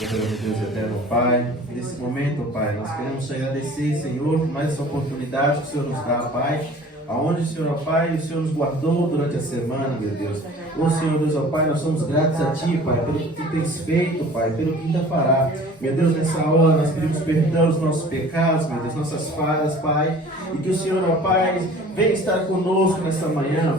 Poderoso Deus eterno, Pai, nesse momento, Pai, nós queremos te agradecer, Senhor, por mais essa oportunidade que o Senhor nos dá, Pai, aonde, Senhor, ó Pai, o Senhor nos guardou durante a semana, meu Deus. Ô Senhor Deus, ó Pai, nós somos gratos a Ti, Pai, pelo que Tu tens feito, Pai, pelo que ainda fará. Meu Deus, nessa hora nós pedimos perdão dos nossos pecados, meu Deus, nossas falhas, Pai, e que o Senhor, ó Pai, venha estar conosco nesta manhã,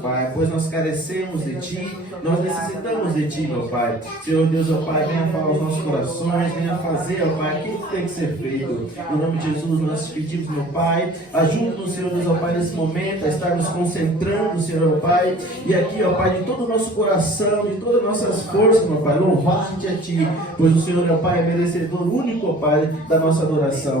Pai, pois nós carecemos de Ti, nós necessitamos de Ti, meu Pai. Senhor Deus, ó Pai, venha falar aos nossos corações, venha fazer, ó Pai, aquilo que tem que ser feito. Em nome de Jesus, nós te pedimos, meu Pai, ajuda-nos, Senhor Deus, ó Pai, nesse momento, a estar nos concentrando, Senhor, ó Pai, e aqui, ó Pai, de todo o nosso coração, de todas as nossas forças, meu Pai, louvar-te a Ti, pois o Senhor, ó Pai, é merecedor único, ó Pai, da nossa adoração,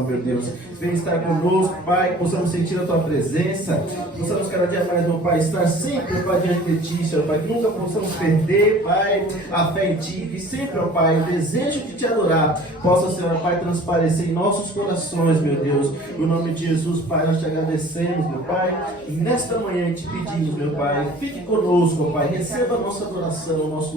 meu Deus. Venha estar conosco, Pai, que possamos sentir a Tua presença, possamos cada dia mais, meu Pai, estar sempre, Pai, diante de Ti, Senhor, Pai, que nunca possamos perder, Pai, a fé em Ti, que sempre, ó Pai, o desejo de Te adorar possa, Senhor, ó Pai, transparecer em nossos corações, meu Deus. Em nome de Jesus, Pai, nós te agradecemos, meu Pai, e nesta manhã te pedimos, meu Pai, fique conosco, ó Pai, receba a nossa adoração, o nosso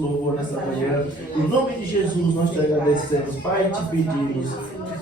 louvor nesta manhã. Em nome de Jesus, nós te agradecemos, Pai, e te pedimos.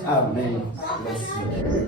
Amém. Amém.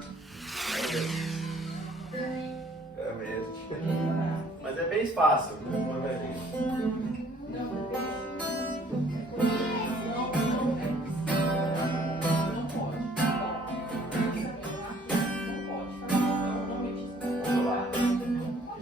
Mas é bem fácil.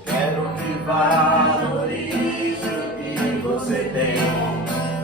Quero que valorize o que você tem.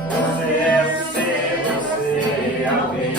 Você é você é alguém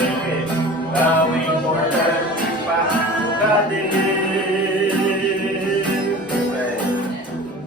tão importante para Deus.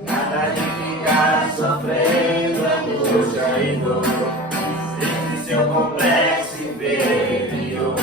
Nada de ficar sofrendo angústia e dor. Esse seu complexo inferior,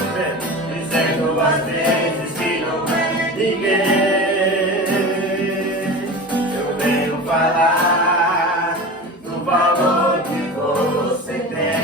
dizendo às vezes que não é ninguém. Falar do valor que você tem.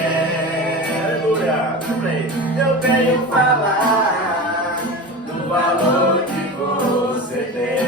Aleluia. Eu venho falar do valor que você tem.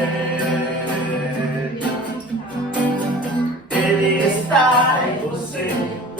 Ele está em você,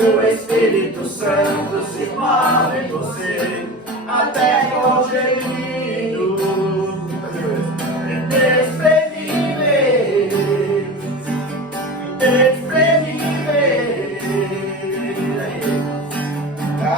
o Espírito Santo se move em você, até com o gemido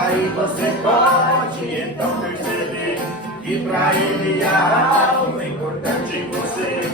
aí você pode então perceber que pra ele há algo importante em você.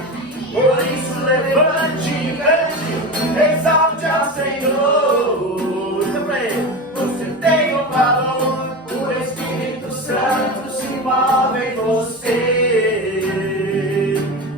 Por isso levante e cante, exalte ao Senhor. Também você tem um valor, o Espírito Santo se move em você.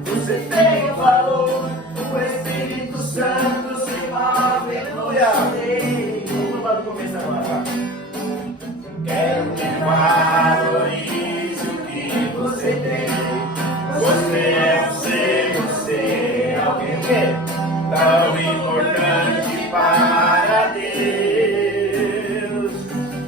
Você tem um valor, o Espírito Santo se move em você. Vamos começar agora. Quero que valorize o que você tem. Você é você é alguém tão importante para Deus.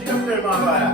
Diga pro irmão agora.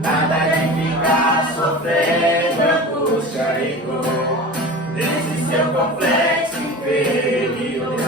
Nada de ficar sofrendo angústia e dor. Esse seu complexo inferior,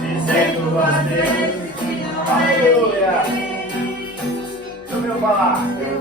dizendo a Deus, aleluia. Eu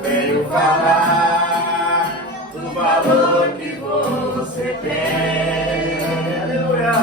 venho falar do valor que você tem. Aleluia.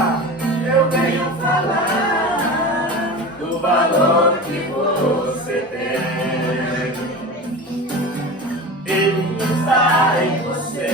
Eu venho falar do valor que você tem. Ele está em você,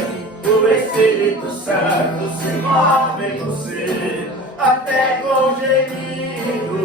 o Espírito Santo se move em você, até com gemido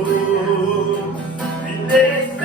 inexprimíveis.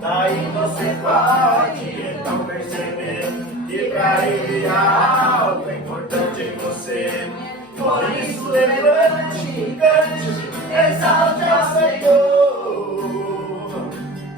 Daí você pode então perceber que pra ele há algo importante em você. Por isso levante e cante, exalte ao Senhor.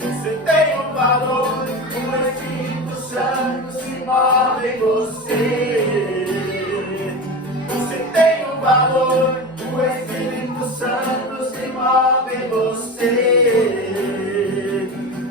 Você tem um valor, o Espírito Santo se move em você. Você tem um valor, o Espírito Santo se move em você.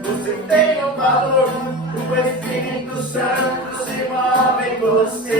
Você tem um valor, o Espírito Santo se move em você.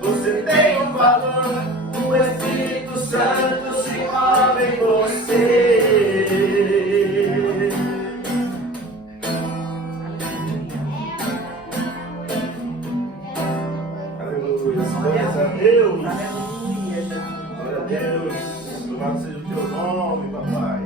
Você tem um valor, o Espírito Santo se move em você. Aleluia, glória a Deus. Glória a Deus. Louvado seja o teu nome, papai.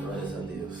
Glórias a Deus.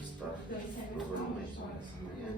Está louvando nessa manhã.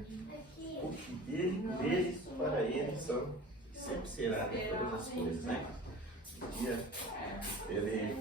O que deles para ele são, sempre será, né, todas as coisas, né? Ele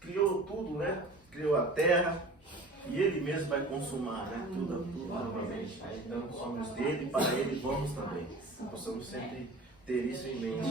criou tudo, né? Criou a terra e ele mesmo vai consumar, né? Tudo novamente. Né? Então somos dele, para ele vamos também. Possamos sempre ter isso em mente.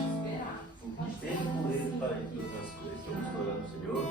O que dele, por ele, para ele todas as coisas. Estamos orando, Senhor.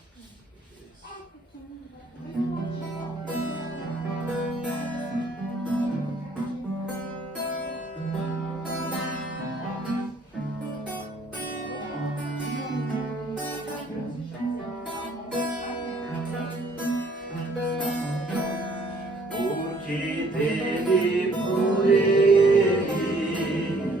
Que dele, por ele,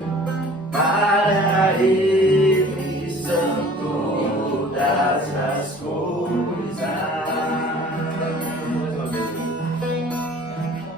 para ele são todas as coisas.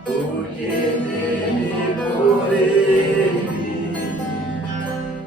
Porque dele, por ele,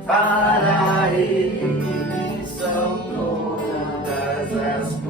para ele são todas as coisas.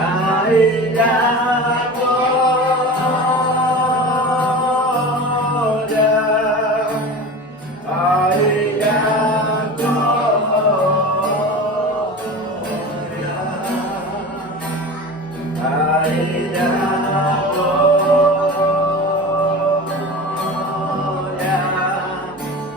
A ele a glória, a ele a glória, a ele a glória,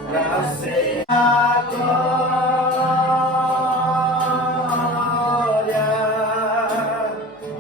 pra ser a glória.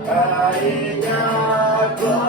A ele a glória,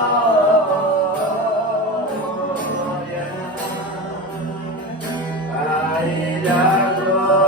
a ele a glória,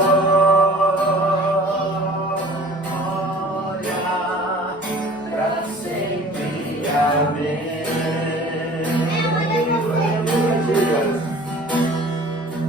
para sempre, amém.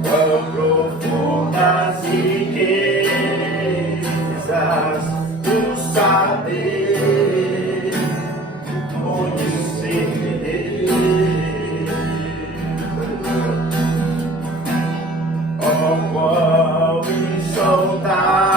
Quão profundas riquezas do saber, quão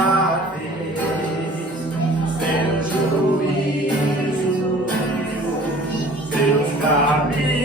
insondáveis seus juízos, seus caminhos.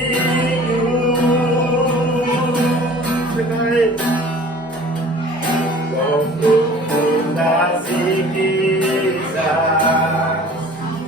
Quão profundas riquezas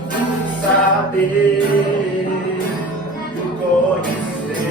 do saber, do conhecer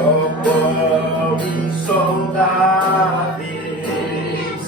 oh, quão insondáveis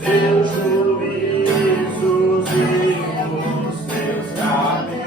seus juízos e os seus caminhos.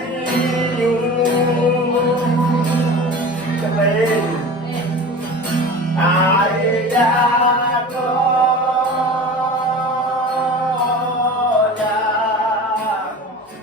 A ele a glória,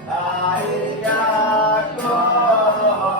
a ele a glória,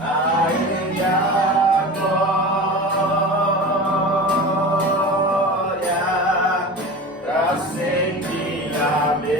a ele a glória, pra sempre, amém.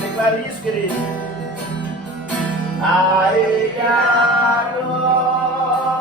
Declare isso, querido. A ele a glória,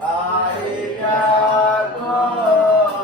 a ele a glória,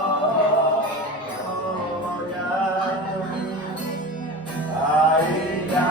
a ele a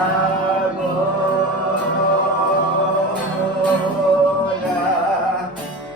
glória,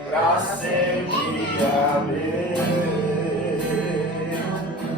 pra sempre, amém.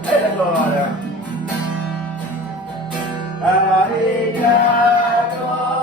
Ele agora. A ele a glória,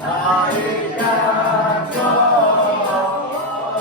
a ele a glória,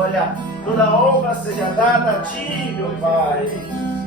glória, toda honra seja dada a Ti, meu Pai.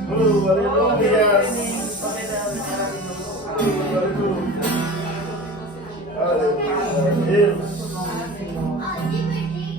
Aleluia. Aleluia. Deus.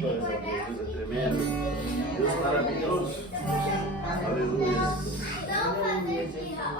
Deus é tremendo. Deus maravilhoso. Aleluia.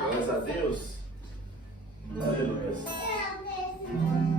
Glórias a Deus. Aleluia.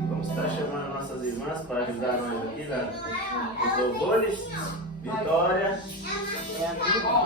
Vamos estar chamando nossas irmãs para ajudar nós aqui nos louvores. Vitória,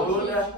Duda.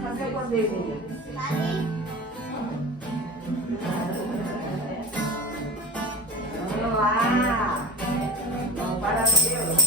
Cadê o bandeira? Vamos lá. Vamos para Deus.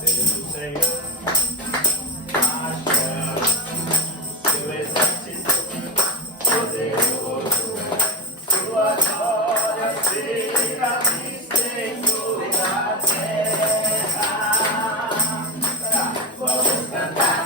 Seja o Senhor, marcha, seu exército poderoso, sua glória seja vista em toda a terra. Vamos cantar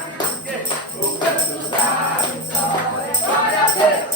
o canto da vitória. Glória a Deus,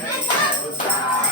vem cantar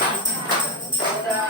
toda a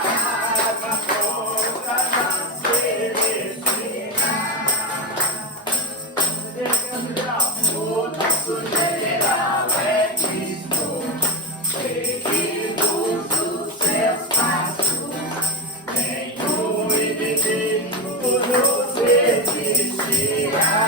arma contra nós celestiais. O nosso general é Cristo, seguimos os seus passos, nenhum inimigo nos resistirá.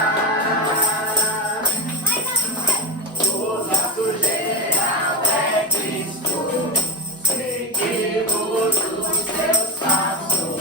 O nosso general é Cristo, seguimos os seus passos,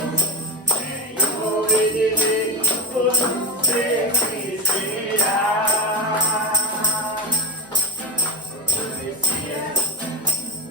nenhum inimigo nos resistirá.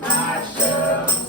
Marchamos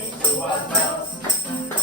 em suas mãos,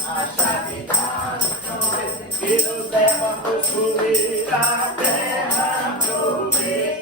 a chave da vitória que nos leva a possuir a terra prometida.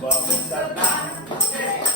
Vamos cantar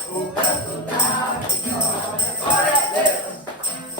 o canto da vitória. Glória a Deus,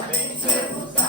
vencemos a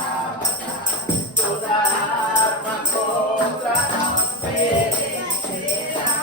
batalha, toda arma contra nós perecerá.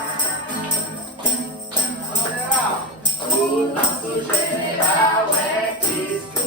O nosso general é Cristo,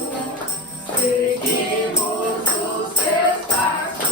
seguimos os seus passos,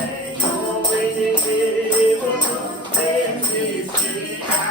nenhum inimigo nos resistirá.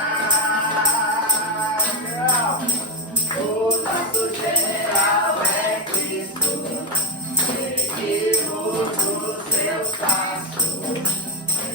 O nosso general é Cristo, seguimos os seus passos,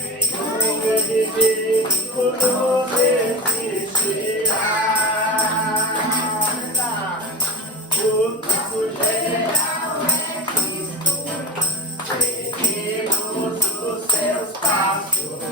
nenhum inimigo nos resistirá. O nosso general é Cristo, seguimos os seus passos,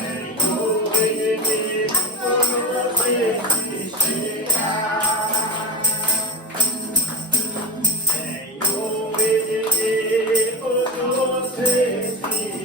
nenhum inimigo nos resistirá. Nenhum inimigo nos resistirá.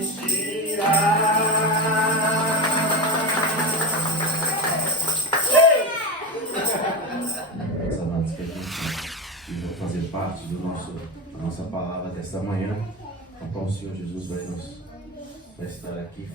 Meus amados, que a gente vai fazer parte da nossa palavra desta manhã, a qual o Senhor Jesus vai estar aqui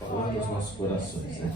falando aos nossos corações, né?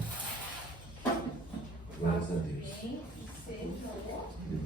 Glórias a Deus.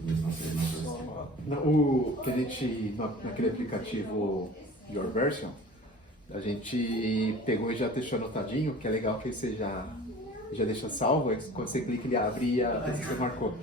Deus, nossa irmã, Deus que fala. O que a gente, naquele aplicativo Your Version, a gente pegou e já deixou anotadinho, que é legal que você já deixa salvo, aí quando você clica ele abre e a que você marcou.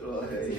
Glória aí.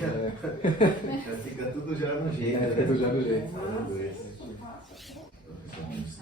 Já fica tudo já no jeito. Fica tudo já no jeito.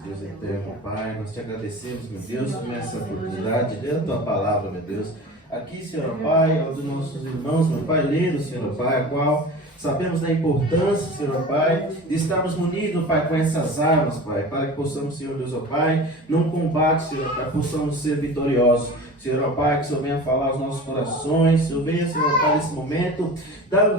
Deus eterno, Pai, nós te agradecemos, meu Deus, por essa oportunidade de ler a tua palavra, meu Deus. Aqui, Senhor Pai, aos nossos irmãos, meu Pai, lendo, Senhor Pai, a qual sabemos da importância, Senhor Pai, de estarmos munidos, Pai, com essas armas, Pai, para que possamos, Senhor Deus, ó Pai, num combate, Senhor Pai, possamos ser vitoriosos. Senhor, ó Pai, que o Senhor venha falar aos nossos corações, Senhor, venha, Senhor Pai, nesse momento, dar um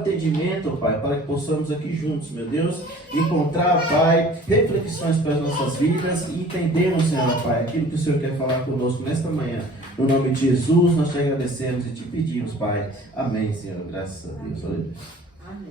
entendimento, Pai, para que possamos aqui juntos, meu Deus, encontrar, Pai, reflexões para as nossas vidas e entendermos, Senhor Pai, aquilo que o Senhor quer falar conosco nesta manhã. No nome de Jesus, nós te agradecemos e te pedimos, Pai. Amém, Senhor, graças a Deus. Aleluia.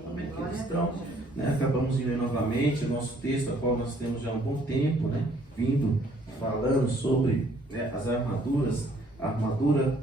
Amém, queridos. Então, né, acabamos de ler novamente o nosso texto, a qual nós temos já há um bom tempo, né, vindo falando sobre, né, as armaduras a armadura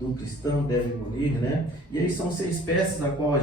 do cristão deve munir, né? E aí são 6 peças da qual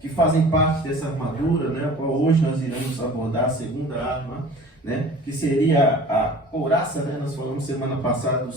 que fazem parte dessa armadura, né? A qual hoje nós iremos abordar a segunda arma, né? Que seria a couraça, né? Nós falamos semana passada do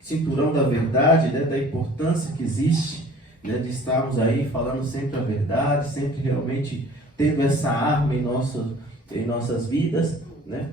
cinturão da verdade, né? Da importância que existe, né? De estarmos aí falando sempre a verdade, sempre realmente tendo essa arma em nossas vidas, né?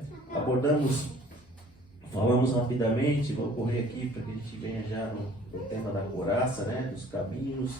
Falamos rapidamente, vou correr aqui para que a gente venha já no tema da couraça, né? Dos caminhos,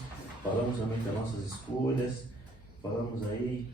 falamos também das nossas escolhas, falamos aí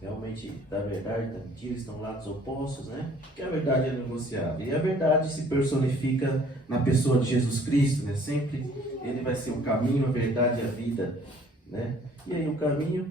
realmente da verdade, da mentira, estão lados opostos, né? Que a verdade é negociável. E a verdade se personifica na pessoa de Jesus Cristo, né? Sempre ele vai ser o caminho, a verdade e a vida, né? E aí o caminho,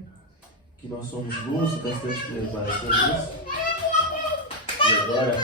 que nós somos luz, bastante preparação nisso. E agora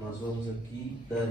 nós vamos aqui dar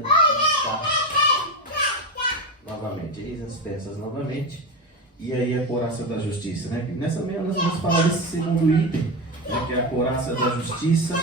novamente, eis as peças novamente. E aí a couraça da justiça, né? Nessa manhã nós vamos falar desse segundo item, né? Que é a couraça da justiça.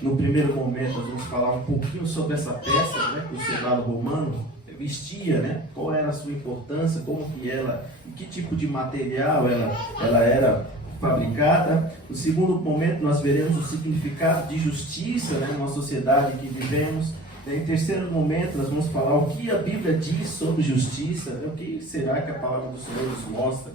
No primeiro momento nós vamos falar um pouquinho sobre essa peça, né? Que o soldado romano vestia, né? Qual era a sua importância, como que ela, que tipo de material ela era fabricada. No segundo momento nós veremos o significado de justiça, né? Numa sociedade que vivemos. Em terceiro momento nós vamos falar o que a Bíblia diz sobre justiça, né? O que será que a palavra do Senhor nos mostra,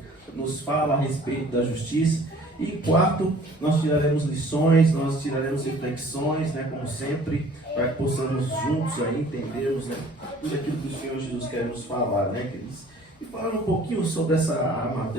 nos fala a respeito da justiça. E em quarto, nós tiraremos lições, nós tiraremos reflexões, né, como sempre, para que possamos juntos aí entendermos, né, tudo aquilo que o Senhor Jesus quer nos falar, né, queridos? E falando um pouquinho sobre essa arma,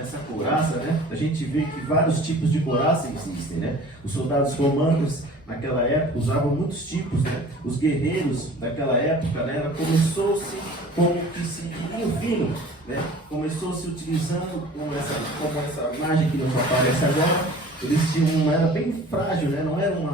essa couraça, né, a gente vê que vários tipos de couraça existem, né? Os soldados romanos, naquela época, usavam muitos tipos, né? Os guerreiros daquela época, né, começou-se com esse linho fino, né? Começou-se utilizando como essa imagem que nos aparece agora. Eles tinham era bem frágil, né? Não era uma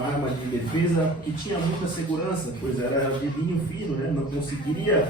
arma de defesa que tinha muita segurança, pois era de linho fino, né? Não conseguiria,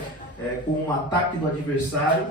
com o ataque do adversário,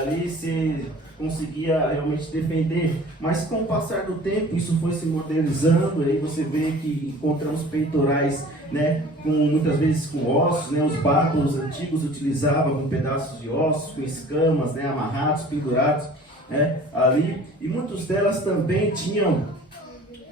ali se conseguia realmente defender. Mas com o passar do tempo isso foi se modernizando, aí você vê que encontramos peitorais, né, muitas vezes com ossos, né? Os bárbaros antigos utilizavam com pedaços de ossos, com escamas, né, amarrados, pendurados, né, ali, e muitas delas também tinham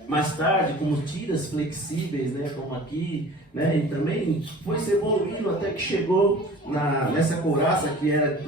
mais tarde como tiras flexíveis, né, como aqui, né, e também foi se evoluindo até que chegou nessa couraça que era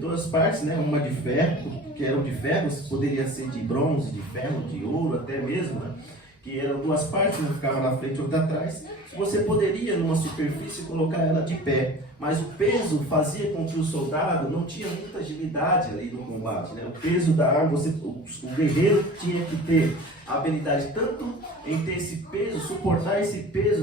duas partes, né, uma de ferro, que eram de ferro, poderia ser de bronze, de ferro, de ouro até mesmo, né, que eram duas partes, uma ficava na frente e outra atrás. Você poderia numa superfície colocar ela de pé, mas o peso fazia com que o soldado não tinha muita agilidade ali no combate, né? O peso da arma, o guerreiro tinha que ter a habilidade tanto em ter esse peso, suportar esse peso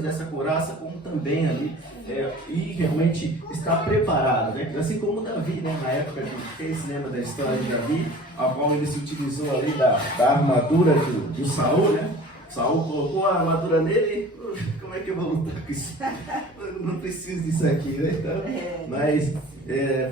dessa couraça, como também ali e realmente estar preparado, né? Assim como Davi, né? Na época de quem se lembra da história de Davi, a qual ele se utilizou ali da armadura de Saul, né? Saul colocou a armadura nele e como é que eu vou lutar com isso? Eu não preciso disso aqui, né? Então, mas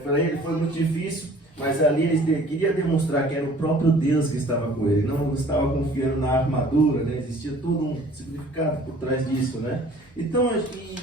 para ele foi muito difícil, mas ali ele queria demonstrar que era o próprio Deus que estava com ele, não estava confiando na armadura, né? Existia todo um significado por trás disso, né? Então,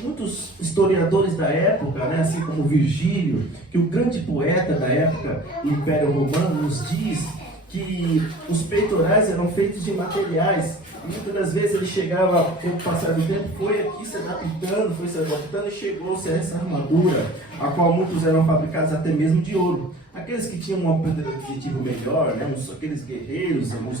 muitos historiadores da época, né, assim como Virgílio, que o grande poeta da época do Império Romano, nos diz que os peitorais eram feitos de materiais. Muitas das vezes ele chegava, com o passar do tempo, foi aqui se adaptando e chegou-se a essa armadura, a qual muitos eram fabricados até mesmo de ouro. Aqueles que tinham um objetivo melhor, né, aqueles guerreiros, os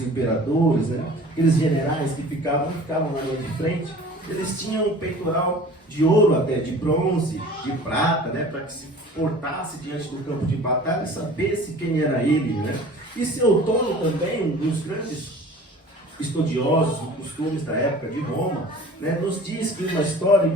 imperadores, né, aqueles generais que ficavam na linha de frente, eles tinham um peitoral de ouro, até de bronze, de prata, né, para que se portasse diante do campo de batalha e sabesse quem era ele, né? E seu dono também, um dos grandes estudiosos dos costumes da época de Roma, né, nos diz que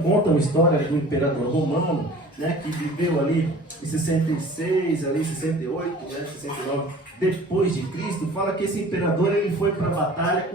conta uma história do imperador romano, né, que viveu ali em 66, ali 68, né, 69 depois de Cristo. Fala que esse imperador ele foi para a batalha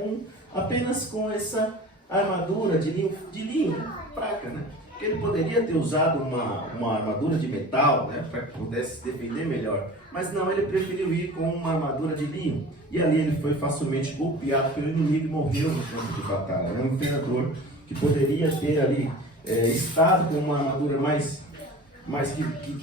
apenas com essa armadura de linho, prata, né? Ele poderia ter usado uma armadura de metal, né, para que pudesse se defender melhor, mas não, ele preferiu ir com uma armadura de linho, e ali ele foi facilmente golpeado pelo inimigo e morreu no campo de batalha. Era um imperador que poderia ter ali Estado com uma armadura mais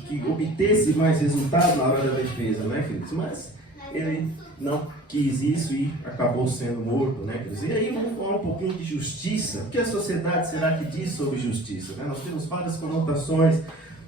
que obtesse mais resultado na hora da defesa, né, queridos? Mas ele não quis isso e acabou sendo morto, né, queridos? E aí vamos falar um pouquinho de justiça. O que a sociedade será que diz sobre justiça? Né? Nós temos várias conotações,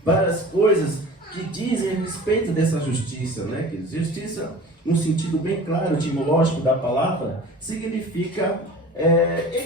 várias coisas que dizem a respeito dessa justiça, né, queridos? Justiça, no sentido bem claro, etimológico da palavra, significa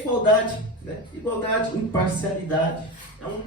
igualdade, né? Igualdade, imparcialidade.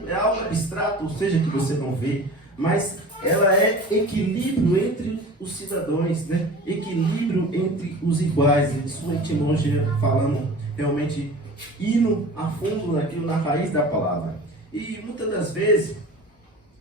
É algo abstrato, ou seja, que você não vê, mas ela é equilíbrio entre os cidadãos, né? Equilíbrio entre os iguais. Em sua etimologia, falando realmente indo a fundo naquilo, na raiz da palavra. E muitas das vezes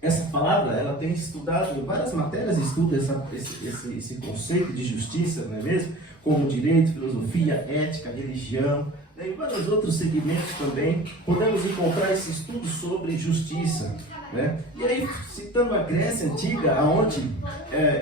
essa palavra, ela tem estudado, em várias matérias estuda esse conceito de justiça, não é mesmo? Como direito, filosofia, ética, religião, né? E vários outros segmentos também, podemos encontrar esse estudo sobre justiça, né? E aí, citando a Grécia Antiga, onde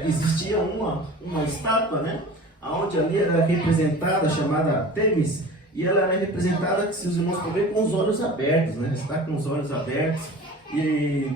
existia uma estátua, né? Onde ali era representada, chamada Temis, e ela era representada, se os irmãos podem ver, com os olhos abertos, né? Está com os olhos abertos, e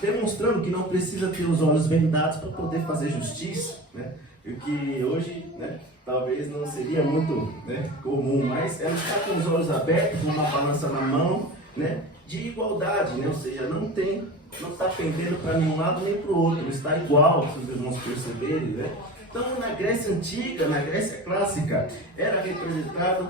demonstrando que não precisa ter os olhos vendados para poder fazer justiça, né? O que hoje, né, talvez não seria muito, né, comum, mas ela está com os olhos abertos, com uma balança na mão, né, de igualdade, né? Ou seja, não está pendendo para nenhum lado nem para o outro, está igual, se os irmãos perceberem, né? Então, na Grécia Antiga, na Grécia Clássica, era representado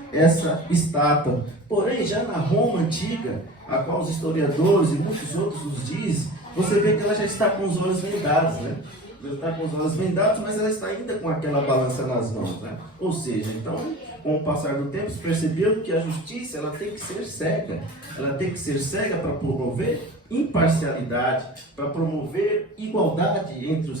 essa estátua. Porém, já na Roma Antiga, a qual os historiadores e muitos outros nos dizem, você vê que ela já está com os olhos vendados, né? Ela está com os olhos vendados, mas ela está ainda com aquela balança nas mãos, né? Ou seja, então, com o passar do tempo, se percebeu que a justiça, ela tem que ser cega. Ela tem que ser cega para promover imparcialidade, para promover igualdade entre os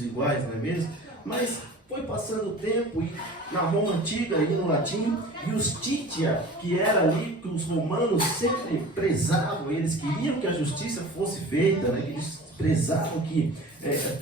iguais, não é mesmo? Mas foi passando o tempo e na Roma Antiga e no latim, justitia, que era ali que os romanos sempre prezavam, eles queriam que a justiça fosse feita, né? Eles prezavam que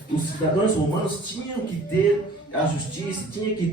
os cidadãos romanos tinham que ter a justiça, tinha que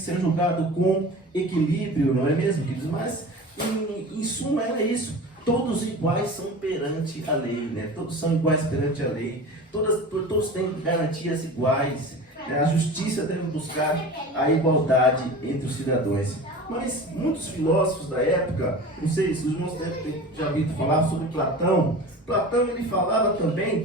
ser julgado com equilíbrio, não é mesmo, queridos? Mas em suma era isso. Todos iguais são perante a lei, né? Todos são iguais perante a lei. Todos têm garantias iguais. A justiça deve buscar a igualdade entre os cidadãos. Mas muitos filósofos da época, não sei se os irmãos devem ter já ouvido falar sobre Platão. Platão, ele falava também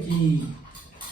que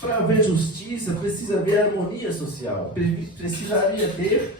para haver justiça precisa haver harmonia social, precisaria ter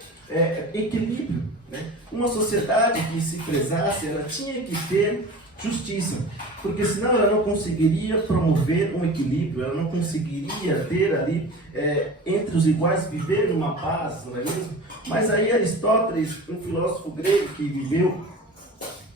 equilíbrio, né? Uma sociedade que se prezasse, ela tinha que ter justiça, porque senão ela não conseguiria promover um equilíbrio, ela não conseguiria ter ali, entre os iguais, viver numa paz, não é mesmo? Mas aí Aristóteles, um filósofo grego que viveu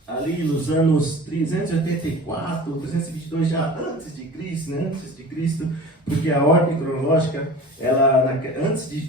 ali nos anos 384, 322 já antes de Cristo, né? Antes de Cristo, porque a ordem cronológica, ela antes de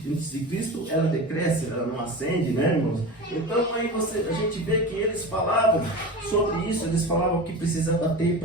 Cristo, ela decresce, ela não ascende, né, irmãos? Então aí a gente vê que eles falavam sobre isso, eles falavam que precisava ter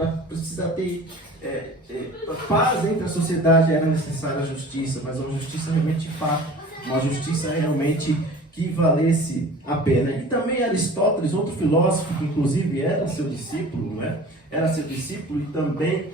paz entre a sociedade, era necessária a justiça, mas uma justiça realmente de fato, uma justiça realmente que valesse a pena. E também Aristóteles, outro filósofo que inclusive era seu discípulo, não é? Era seu discípulo e também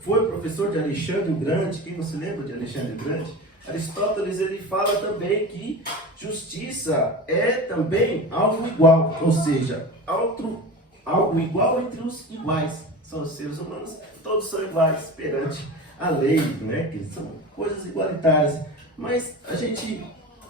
foi professor de Alexandre o Grande. Quem não se lembra de Alexandre o Grande? Aristóteles, ele fala também que justiça é também algo igual, ou seja, algo igual entre os iguais. São os seres humanos, todos são iguais perante a lei, né? Que são coisas igualitárias. Mas a gente,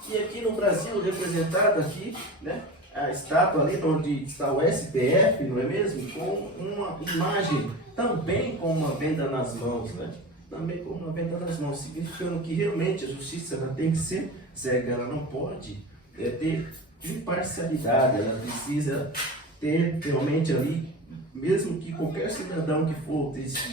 e aqui no Brasil, representado aqui, né? A estátua ali onde está o STF, não é mesmo? Com uma imagem, também com uma venda nas mãos, né? Também com uma venda nas mãos, significando que realmente a justiça ela tem que ser cega, ela não pode ter imparcialidade, ela precisa ter realmente ali, mesmo que qualquer cidadão que for ter esse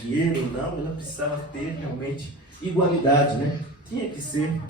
dinheiro ou não, ela precisava ter realmente igualdade, né? Tinha que ser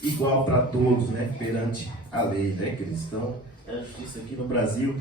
igual para todos, né? Perante a lei, né, cristão? A justiça aqui no Brasil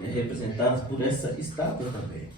é representada por essa estátua também.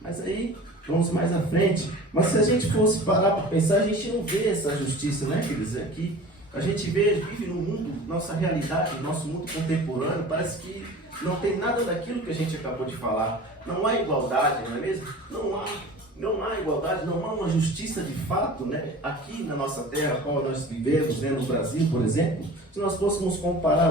Mas aí, vamos mais à frente. Mas se a gente fosse parar para pensar, a gente não vê essa justiça, né, queridos? Aqui, a gente vive no mundo, nossa realidade, nosso mundo contemporâneo, parece que não tem nada daquilo que a gente acabou de falar. Não há igualdade, não é mesmo? Não há igualdade, não há uma justiça de fato, né? Aqui na nossa terra, qual nós vivemos, né? No Brasil, por exemplo, se nós fôssemos comparar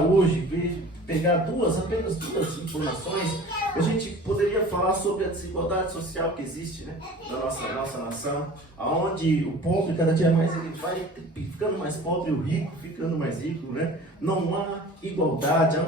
hoje, pegar apenas duas informações, a gente poderia falar sobre a desigualdade social que existe, né? Na nossa nação, onde o pobre cada dia mais ele vai ficando mais pobre e o rico ficando mais rico, né? Não há igualdade, há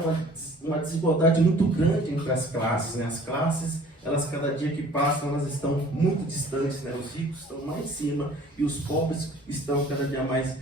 uma desigualdade muito grande entre as classes, né? As classes, elas cada dia que passam, elas estão muito distantes, né? Os ricos estão lá em cima e os pobres estão cada dia mais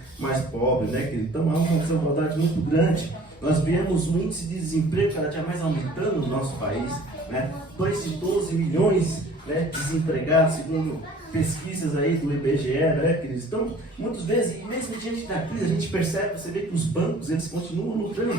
pobres, né? Então há uma desigualdade muito grande. Nós vemos o índice de desemprego cada dia mais aumentando no nosso país, né? 2,12 milhões, né, desempregados, segundo pesquisas aí do IBGE, né, queridos? Então, muitas vezes, mesmo diante da crise, a gente percebe, você vê que os bancos, eles continuam lucrando,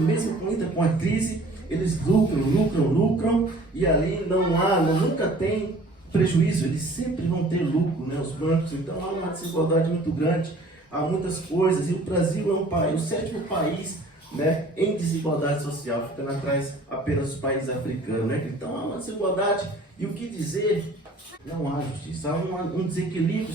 mesmo ainda com a crise, eles lucram, e ali nunca tem prejuízo, eles sempre vão ter lucro, né, os bancos. Então há uma desigualdade muito grande, há muitas coisas, e o Brasil é o 7º país, né, em desigualdade social, ficando atrás apenas dos países africanos, né? Então há uma desigualdade, e o que dizer? Não há justiça, há um desequilíbrio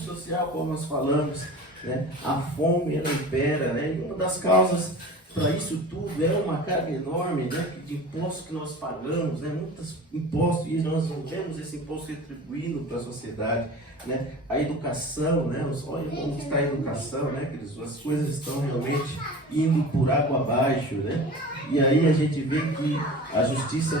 social, como nós falamos, né? A fome, ela impera, né? E uma das causas para isso tudo é uma carga enorme, né, de impostos que nós pagamos, né, muitos impostos, e nós não vemos esse imposto retribuindo para a sociedade, né, a educação, né, olha como está a educação, né, as coisas estão realmente indo por água abaixo, né, e aí a gente vê que a justiça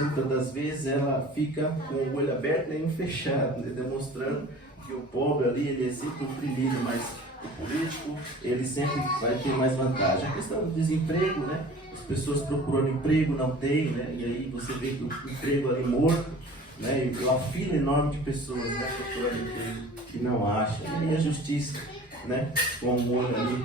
muitas das vezes ela fica com o olho aberto e um fechado, né, demonstrando que o pobre ali ele é sempre oprimido, mas o político, ele sempre vai ter mais vantagem. A questão do desemprego, né? As pessoas procurando emprego, não tem, né? E aí você vê que o emprego ali morto, né? E uma fila enorme de pessoas, né? Procurando emprego que não acham. E a justiça, né? Com o olho ali,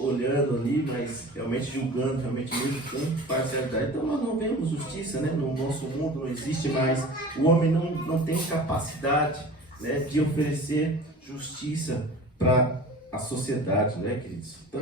olhando ali, mas realmente julgando, realmente mesmo com parcialidade. Então nós não vemos justiça, né? No nosso mundo não existe mais. O homem não tem capacidade, né? De oferecer justiça para a sociedade, né, queridos? Então,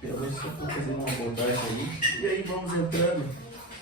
realmente só estou fazendo uma abordagem aí. E aí vamos entrando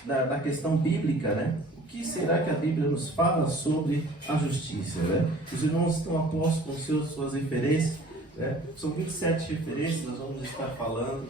na questão bíblica, né? O que será que a Bíblia nos fala sobre a justiça, né? Os irmãos estão apostos com suas referências, né? São 27 referências, nós vamos estar falando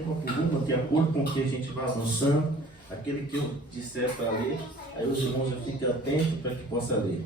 uma por uma, de acordo com o que a gente vai avançando. Aquele que eu disser para ler, aí os irmãos já fiquem atentos para que possa ler.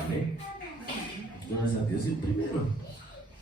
Amém? Glórias a Deus. E o primeiro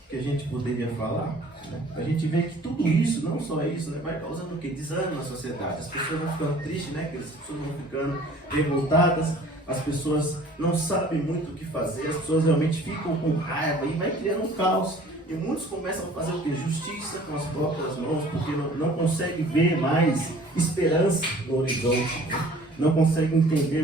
que a gente poderia falar, né? A gente vê que tudo isso, não só isso, né, vai causando o quê? Desânimo na sociedade. As pessoas vão ficando tristes, né? As pessoas vão ficando revoltadas, as pessoas não sabem muito o que fazer, as pessoas realmente ficam com raiva e vai criando um caos. E muitos começam a fazer o quê? Justiça com as próprias mãos, porque não conseguem ver mais esperança no horizonte, né? Não conseguem entender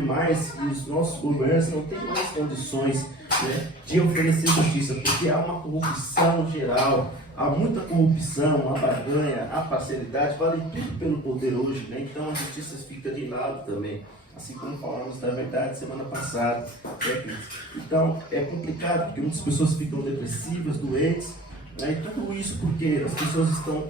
mais que os nossos governantes não têm mais condições, né, de oferecer justiça, porque há uma corrupção geral, há muita corrupção, a barganha, a parcialidade, vale tudo pelo poder hoje, né? Então a justiça fica de lado também, assim como falamos da verdade semana passada, né? Então é complicado, porque muitas pessoas ficam depressivas, doentes, né? E tudo isso porque as pessoas estão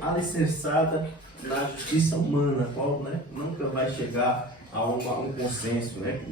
alicerçadas na justiça humana, a qual, né, nunca vai chegar a um consenso, né?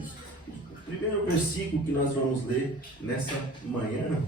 O primeiro versículo que nós vamos ler nessa manhã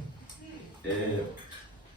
é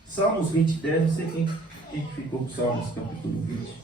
Salmos 20:10. Não sei quem ficou com Salmos capítulo 20.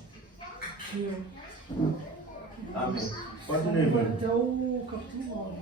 Amém. Pode ler, mano. Até o capítulo 9.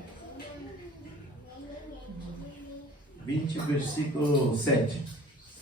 20, versículo 7.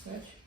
7.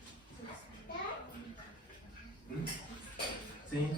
Sim.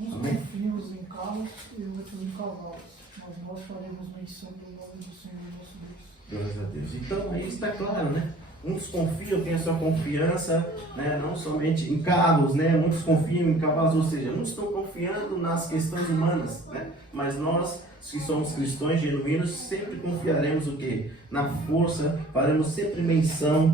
Uns Amém. confiamos em carros e outros em cavalos, mas nós faremos menção do nome do Senhor nosso Deus. Glórias a Deus. Então aí está claro, né? Muitos confiam, têm a sua confiança, né, não somente em carros, né? Muitos confiam em cavalos, ou seja, muitos estão confiando nas questões humanas, né? Mas nós, que somos cristãos genuínos, sempre confiaremos o quê? Na força, faremos sempre menção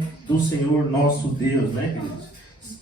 do Senhor nosso Deus, né, queridos?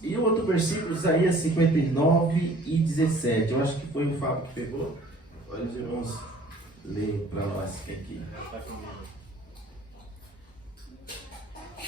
E o outro versículo, Isaías 59:17. Eu acho que foi o Fábio que pegou. Olha os irmãos leem para nós aqui.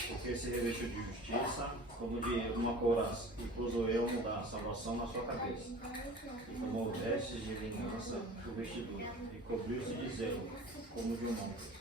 Porque se revestiu de justiça, como de uma couraça, e pôs o elmo da salvação na sua cabeça, e tomou vestes de vingança do vestidor, e cobriu-se de zelo, como de um monte.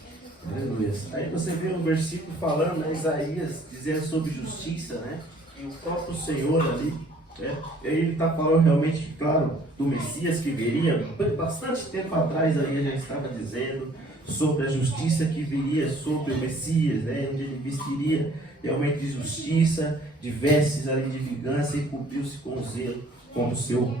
Aleluia. Aí você vê um versículo falando, né, Isaías, dizendo sobre justiça, né? E o próprio Senhor ali, né? E aí ele está falando realmente, claro, do Messias que viria. Bastante tempo atrás aí já estava dizendo sobre a justiça que viria sobre o Messias, né? Onde ele vestiria realmente de justiça, de vestes ali de vingança e cobriu-se com zelo com o seu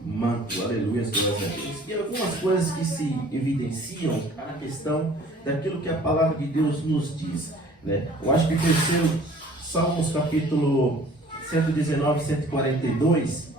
manto. Aleluia, glórias a Deus. E algumas coisas que se evidenciam na questão daquilo que a palavra de Deus nos diz, né? Eu acho que o terceiro, Salmos capítulo 119, 142,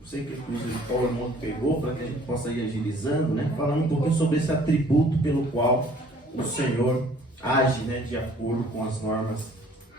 eu sei que inclusive Paulo irmão pegou para que a gente possa ir agilizando, né? Falando um pouquinho sobre esse atributo pelo qual o Senhor age, né? De acordo com as normas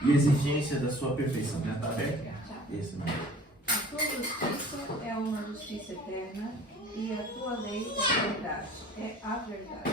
e exigências da sua perfeição. Já está aberto? Esse, né? A tua justiça é uma justiça eterna e a tua lei é verdade, é a verdade.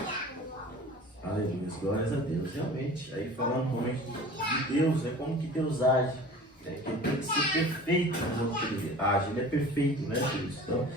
Aleluia, glórias a Deus. Realmente, aí falando realmente de Deus, né? Como que Deus age, né? Que ele tem que ser perfeito no que ele age. Ele é perfeito, né, Deus? Então,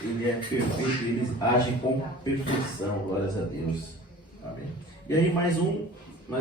ele é perfeito, ele age com perfeição, glórias a Deus. Amém. E aí mais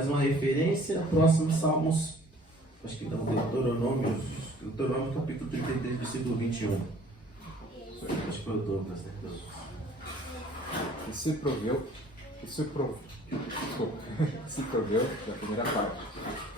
uma referência, próximo Salmos, acho que não, Deuteronômio capítulo 33, versículo 21. Acho que foi o Douglas, né? E se proveu da primeira parte.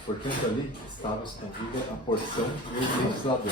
Portanto, ali estava escondida a porção do legislador.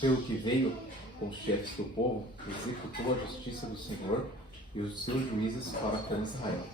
Pelo que veio com os chefes do povo, executou a justiça do Senhor e os seus juízes para com Israel.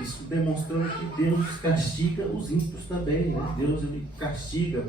Isso demonstrando que Deus castiga os ímpios também, né? Deus ele castiga,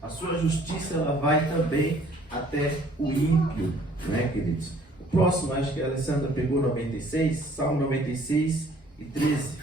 a sua justiça ela vai também até o ímpio, né, queridos? O próximo, acho que a Alessandra pegou 96, Salmo 96 e 13,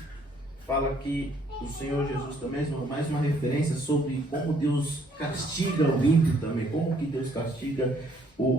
fala que o Senhor Jesus também, mais uma referência sobre como Deus castiga o ímpio também, como que Deus castiga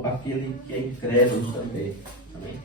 aquele que é incrédulo também. Amém?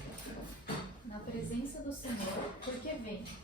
Na presença do Senhor, porque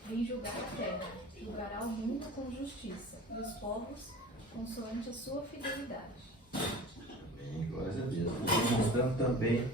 vem julgar a terra, julgará o mundo com justiça, e os povos consoante a sua fidelidade. Amém, glórias a Deus. Demonstrando também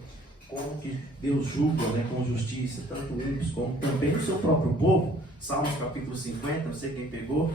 como que Deus julga, né, com justiça, tanto ímpios como também o seu próprio povo. Salmos capítulo 50, não sei quem pegou,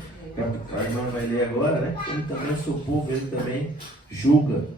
a irmã vai ler agora, né? Como também o seu povo, ele também julga.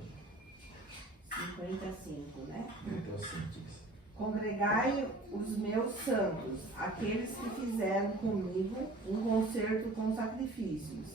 55, né? Então, assim, diz. Congregai os meus santos, aqueles que fizeram comigo um concerto com sacrifícios,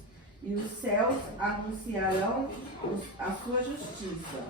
e os céus anunciarão a sua justiça,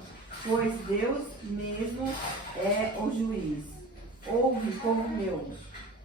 pois Deus mesmo é o juiz. Ouve, povo meu,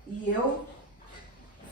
e eu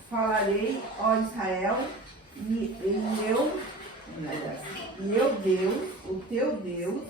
falarei, ó Israel, e eu, Deus, o teu Deus,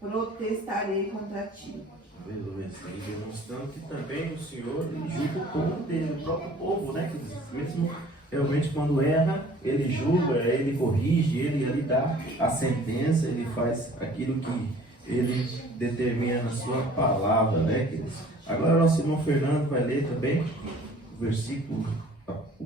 protestarei contra ti. Aleluia. E demonstrando que também o Senhor ele julga o povo dele, o próprio povo, né? Que mesmo realmente quando erra, ele julga, ele corrige, ele ali dá a sentença, ele faz aquilo que ele determina na sua palavra, né, queridos? Agora nosso irmão Fernando vai ler também o versículo, qual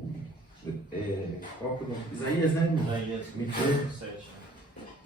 que é o nome? Isaías, né, irmão? Isaías Me foi. 7.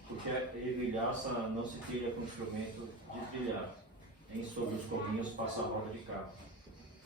Porque a ervilhaça não se trilha com instrumento de trilhar, nem sobre os covinhos passa a roda de carro,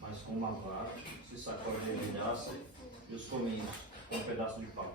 mas com uma vara se sacode a ervilhaça e os cominhos com um pedaço de pau.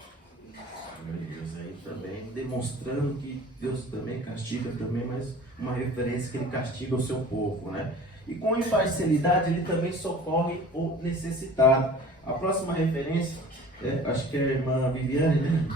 Meu Deus, aí também demonstrando que Deus também castiga também, mas uma referência que ele castiga o seu povo, né? E com imparcialidade ele também socorre o necessitado. A próxima referência, acho que é a irmã Viviane, né?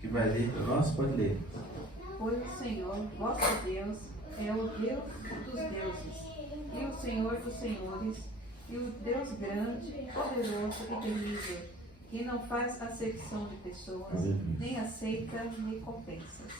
Que vai ler para nós, pode ler. Pois o Senhor, vosso Deus, é o Deus dos deuses, e o Senhor dos senhores, e o Deus grande, poderoso e terrível, que não faz acepção de pessoas, nem aceita recompensas.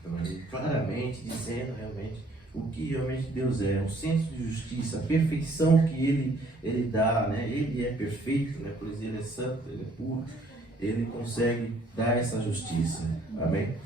Então, ele claramente dizendo realmente o que realmente Deus é, o senso de justiça, a perfeição que ele dá, né? Ele é perfeito, né? Pois ele é santo, ele é puro, ele consegue dar essa justiça. Amém?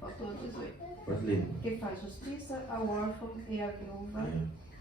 Faltou 18. Pode ler. Que faz justiça ao órfão e à viúva,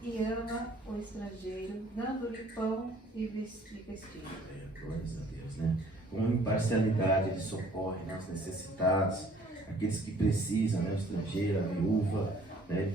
e ama o estrangeiro, dando-lhe pão e vestir. Glórias a Deus, né? com imparcialidade Ele socorre, né, os necessitados, aqueles que precisam, né, o estrangeiro, a viúva, né,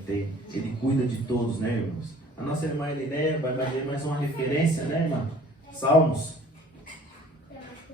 ele cuida de todos, né, irmãos? A nossa irmã Eliné vai fazer mais uma referência, né, irmã? Salmos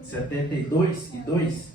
72:2.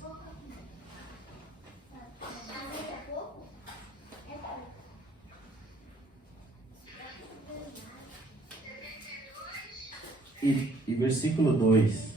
E versículo 2.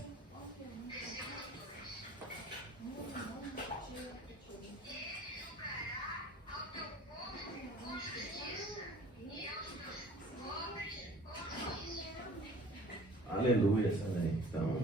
Aleluia também. Então,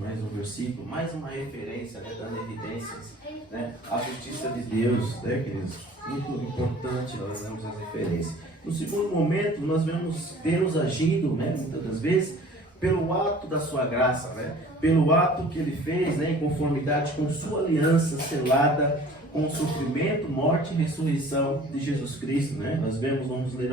mais um versículo, mais uma referência, né, dando evidências, né, à justiça de Deus, né, queridos? Muito importante nós damos as referências. No segundo momento, nós vemos Deus agindo, né, muitas das vezes, pelo ato da sua graça, né, pelo ato que Ele fez, né, em conformidade com sua aliança selada com o sofrimento, morte e ressurreição de Jesus Cristo, né? Nós vamos ler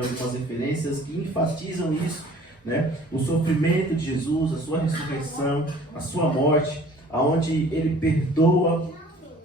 algumas referências que enfatizam isso, né? O sofrimento de Jesus, a sua ressurreição, a sua morte, aonde Ele perdoa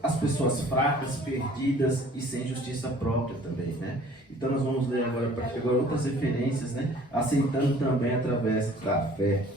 as pessoas fracas, perdidas e sem justiça própria também, né? Então nós vamos ler agora, a partir de agora, outras referências, né? Aceitando também através da fé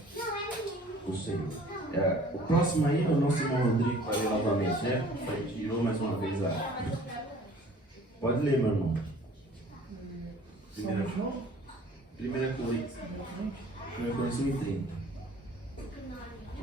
do Senhor. O próximo aí é o nosso irmão Rodrigo, vai ler novamente, né? Ele tirou mais uma vez a... Pode ler, meu irmão. Salmo de novo? 1 Coríntios 1:30.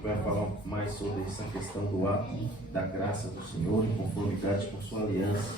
Vai falar mais sobre essa questão do ato da graça do Senhor em conformidade com sua aliança.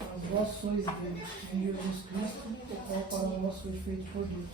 As vós sois dele, em Jesus Cristo, o qual para nós foi feito por Deus,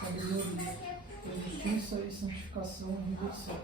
sabedoria, justiça e santificação e redenção,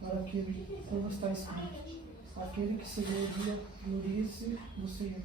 para que, como está escrito, aquele que se gloria, glorie-se no Senhor.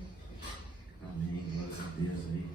Amém, glória a Deus aí.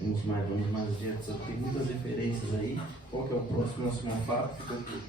Vamos mais adiante, só tem muitas referências aí. Qual que é o próximo? Nosso fato ficou aqui.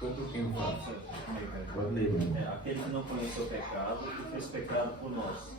Qual que é o fato? Pode ler, irmão. Aquele que não conheceu o pecado e fez pecado por nós,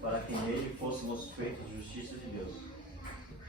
para que nele fôssemos feitos justiça de Deus.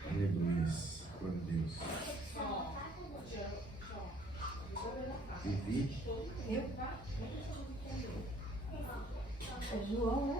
Aleluia, glória a Deus. Vivi. Eu? É João, né?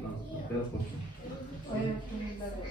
Não, espera um pouquinho. Olha aqui no dador.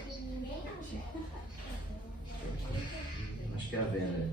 Acho que é a Vera.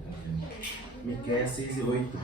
Miqueias 6:8.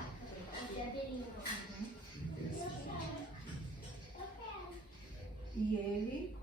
E ele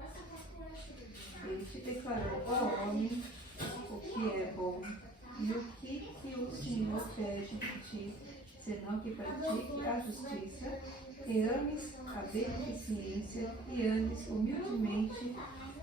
te declarou, ó homem, o que é bom e o que o Senhor pede de ti, senão que pratique a justiça, que ames a beneficência e ames humildemente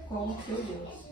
com o teu Deus.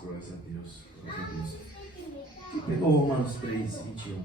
Glória a Deus, glória a Deus. Quem pegou Romanos 3:21?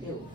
Eu.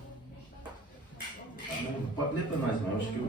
Não, pode ler para nós, não. Acho que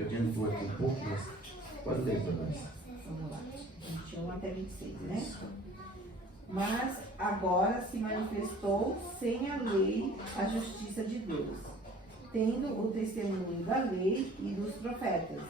eu adiantou aqui um pouco, mas pode ler para nós. Vamos lá. 21 até 26, né? Mas agora se manifestou sem a lei a justiça de Deus, tendo o testemunho da lei e dos profetas,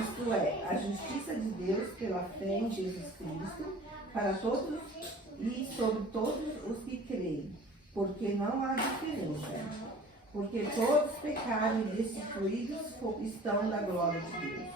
isto é, a justiça de Deus pela fé em Jesus Cristo, para todos e sobre todos os que creem, porque não há diferença, porque todos pecaram e destituídos estão da glória de Deus,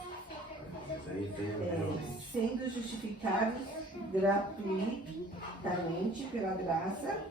sendo justificados gratuitamente pela graça,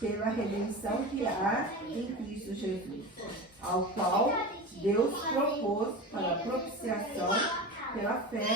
pela redenção que há em Cristo Jesus, ao qual Deus propôs para a propiciação pela fé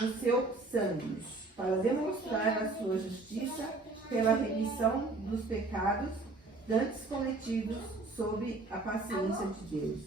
no seu sangue, para demonstrar a sua justiça pela remissão dos pecados dantes cometidos sob a paciência de Deus,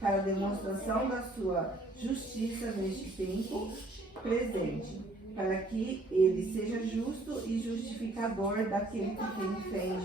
para a demonstração da sua justiça neste tempo presente, para que ele seja justo e justificador daquele que tem fé em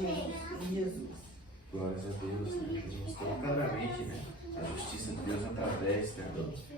Jesus. Glória a Deus, né? Mostrou claramente, né, a justiça de Deus através, né,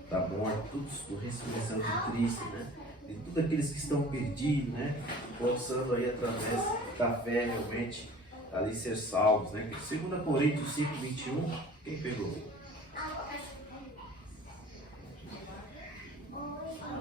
da morte, da ressurreição de Cristo, né, de todos aqueles que estão perdidos, né, possando aí através da fé realmente ali ser salvos, né. 2 Coríntios 5:21, quem pegou?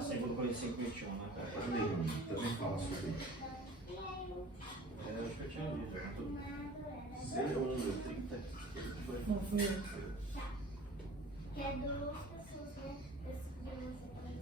2 Coríntios 5:21, né? Pode ler, irmão. Também fala sobre isso. que eu tinha lido. Né? Seria um do 30. Não, foi eu.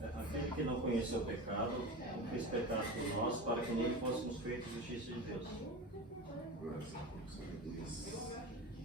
Aquele que não conheceu o pecado, fez pecado por nós, para que nele fôssemos feitos justiça de Deus.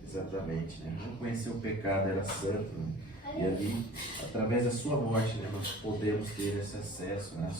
Exatamente, né? Não conhecer o pecado, era santo, né? E ali, através da sua morte, né, nós podemos ter esse acesso, né,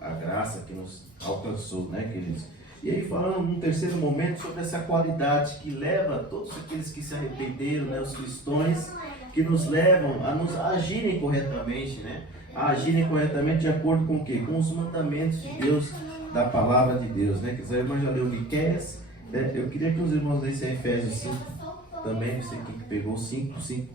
a graça que nos alcançou, né, queridos? E aí falando num terceiro momento sobre essa qualidade que leva todos aqueles que se arrependeram, né, os cristãos, que nos levam a nos agirem corretamente, né? A agirem corretamente de acordo com o quê? Com os mandamentos de Deus, da palavra de Deus, né? Quer a irmã já leu Miqueias, né? Eu queria que os irmãos lessem Efésios 5, também, você que pegou 5, 5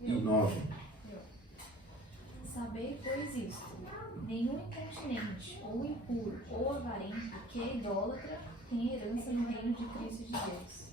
e 9. Sabei, pois isto: nenhum incontinente, ou impuro, ou avarento, que é idólatra, tem herança no reino de Cristo e de Deus.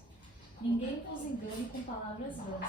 Ninguém vos engane com palavras vãs,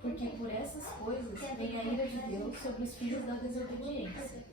porque por essas coisas vem a ira de Deus sobre os filhos da desobediência.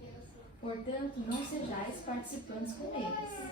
Portanto, não sejais participantes com eles,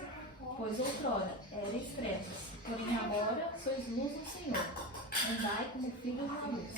pois outrora erais trevas, porém agora sois luz do Senhor. Andai como filhos da luz,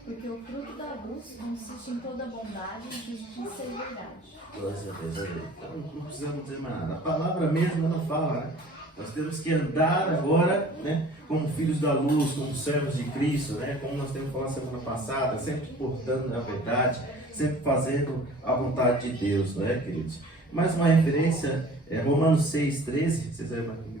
porque o fruto da luz consiste em toda bondade, justiça e verdade. Glória a Deus, amém. Então não precisamos dizer mais nada. A palavra mesmo ela fala, né? Nós temos que andar agora, né, como filhos da luz, como servos de Cristo, né, como nós temos falado semana passada, sempre portando a verdade, sempre fazendo a vontade de Deus, não é, queridos? Mais uma referência é Romanos 6,13. Vocês lembram que me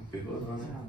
pegou? Não, né?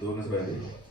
Douglas vai ler.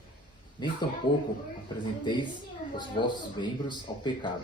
Nem tampouco apresenteis os vossos membros ao pecado,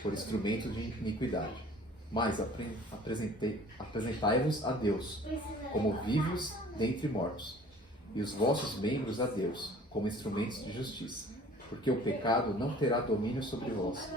por instrumento de iniquidade, mas apresentai-vos a Deus, como vivos dentre mortos, e os vossos membros a Deus, como instrumentos de justiça. Porque o pecado não terá domínio sobre vós,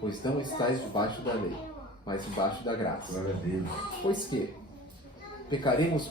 pois não estáis debaixo da lei, mas debaixo da graça. Glória a Deus. Pois que pecaremos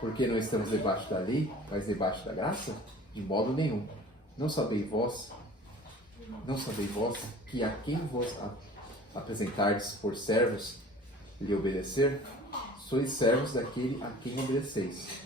porque não estamos debaixo da lei, mas debaixo da graça? De modo nenhum. Não sabeis vós que a quem vos apresentardes por servos lhe obedecer, sois servos daquele a quem obedeceis,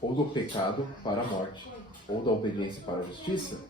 ou do pecado para a morte, ou da obediência para a justiça?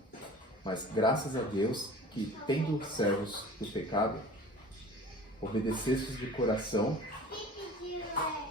Mas graças a Deus que, tendo servos do pecado, obedecestes de coração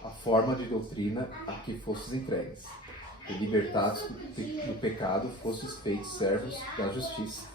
a forma de doutrina a que fostes entregues, e libertados do pecado, fostes feitos servos da justiça.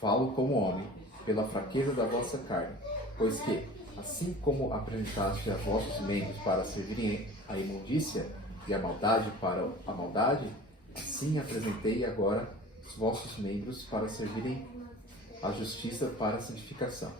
Falo como homem, pela fraqueza da vossa carne, pois que, assim como apresentaste a vossos membros para servirem à imundícia e a maldade para a maldade, assim apresentei agora os vossos membros para servirem à justiça para a santificação.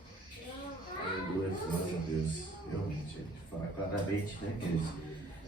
Aleluia, glória a Deus. Realmente, ele fala claramente, né, queridos?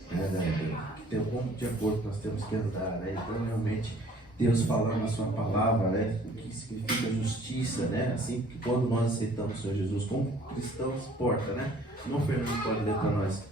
Que tem um de acordo que nós temos que andar, né? Então, realmente, Deus falando a sua palavra, né? O que significa justiça, né? Assim que quando nós aceitamos o Senhor Jesus, como cristão se porta, né? Não, Fernando pode ler para nós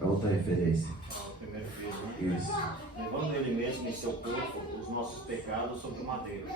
a outra referência. Primeiro Pedro, Isso. levando ele mesmo em seu corpo os nossos pecados sobre o madeiro,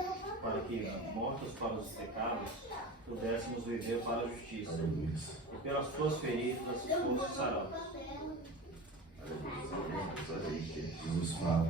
para que, mortos para os pecados, pudéssemos viver para a justiça. Aleluia. E pelas tuas feridas fomos sarados. Olha aí que Jesus fala,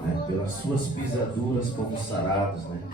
né? Pelas suas pisaduras fomos sarados, né?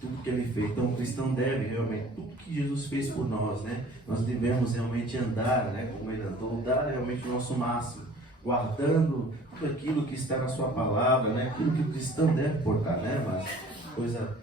Tudo que ele fez. Então o cristão deve realmente, tudo que Jesus fez por nós, né? Nós devemos realmente andar, né? Como ele andou, dar realmente o nosso máximo, guardando tudo aquilo que está na sua palavra, né? Aquilo que o cristão deve portar, né? Mas coisa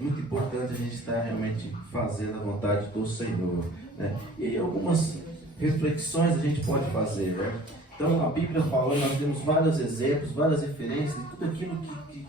muito importante a gente estar realmente fazendo a vontade do Senhor, né? E algumas reflexões a gente pode fazer, né? Então a Bíblia fala, nós temos vários exemplos, várias referências de tudo aquilo que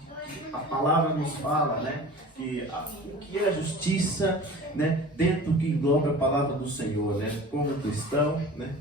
a palavra nos fala, né? O que é a justiça, né? Dentro do que engloba a palavra do Senhor, né? Como cristão, né?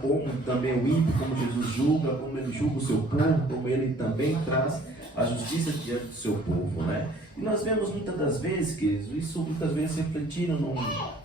Como também o ímpio, como Jesus julga, como ele julga o seu povo, como ele também traz a justiça diante do seu povo, né? E nós vemos muitas das vezes, queridos, isso muitas vezes refletindo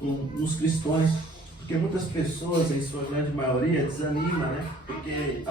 nos cristãos, porque muitas pessoas, em sua grande maioria, desanimam, né? Porque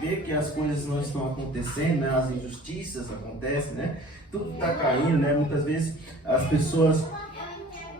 vê que as coisas não estão acontecendo, né? As injustiças acontecem, né? Tudo está caindo, né? Muitas vezes as pessoas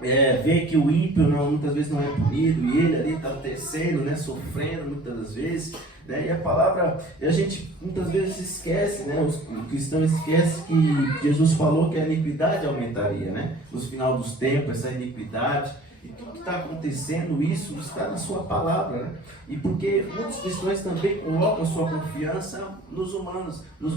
vê que o ímpio muitas vezes não é punido e ele ali está tecendo, né, sofrendo muitas das vezes, né, e a palavra, a gente muitas vezes esquece, né, o cristão esquece que Jesus falou que a iniquidade aumentaria, né, no final dos tempos, essa iniquidade, e tudo que está acontecendo, isso está na sua palavra, né, e porque muitos cristãos também colocam a sua confiança nos humanos, nos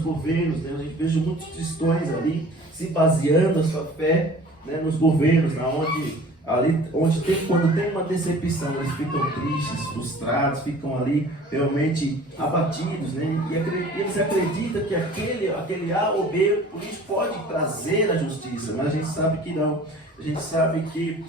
governos, né, a gente vejo muitos cristãos ali se baseando a sua fé, né, nos governos, quando tem uma decepção, eles ficam tristes, frustrados, ficam ali realmente abatidos, né, e eles acreditam que aquele A ou B político pode trazer a justiça, mas a gente sabe que não. A gente sabe que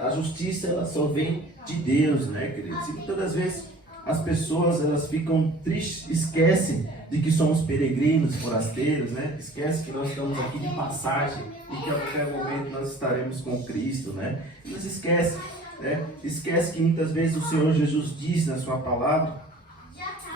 a justiça ela só vem de Deus, né, queridos? E muitas das vezes as pessoas elas ficam tristes, esquecem de que somos peregrinos, forasteiros, né? Esquecem que nós estamos aqui de passagem e que a qualquer momento nós estaremos com Cristo, né? Eles esquecem, né? Esquecem que muitas vezes o Senhor Jesus diz na sua palavra,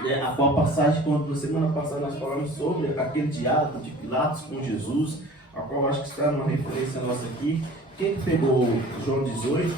né? A qual passagem, quando na semana passada nós falamos sobre aquele diálogo de Pilatos com Jesus, a qual acho que está numa referência nossa aqui. Quem pegou João 18,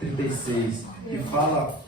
36, que fala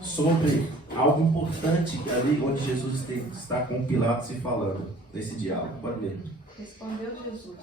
sobre algo importante ali onde Jesus está com Pilatos e falando nesse diálogo. Pode ler. Respondeu Jesus: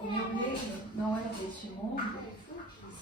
o meu reino não é deste mundo.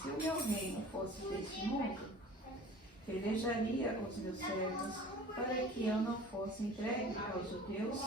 Se o meu reino fosse deste mundo, pelejaria os meus servos para que eu não fosse entregue aos judeus,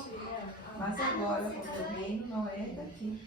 mas agora o meu reino não é daqui.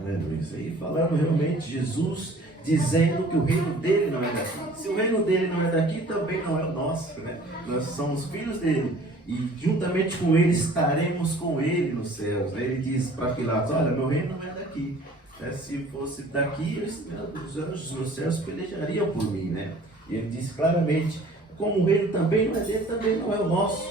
Aleluia. Isso aí falando realmente Jesus dizendo que o reino dele não é daqui. Se o reino dele não é daqui, também não é o nosso, né? Nós somos filhos dele e juntamente com ele estaremos com ele nos céus, né? Ele diz para Pilatos: olha, meu reino não é daqui, né? Se fosse daqui, os anjos dos céus pelejariam por mim, né? E ele diz claramente, como o reino também não é dele, também não é o nosso,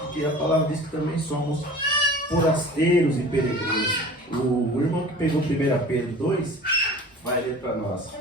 porque a palavra diz que também somos forasteiros e peregrinos. O irmão que pegou 1 Pedro 2 vai ler para nós,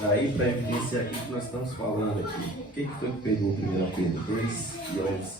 aí para evidenciar aqui que nós estamos falando aqui. Quem que foi que pegou 1 Pedro 2 e 11?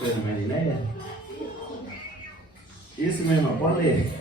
Pedro Marinéia? Isso meu irmão, pode ler.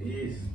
Isso.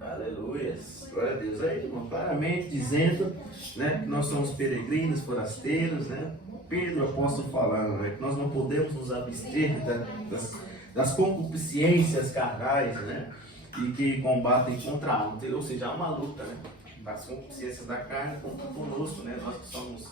Aleluia, glória a Deus. Aí, irmão, claramente dizendo, né, que nós somos peregrinos, forasteiros, né? Pedro, apóstolo, falando, né, que nós não podemos nos abster das concupiscências carnais, né? E que combatem contra a alma, ou seja, há uma luta, né? Das concupiscências da carne contra conosco, né? Nós que somos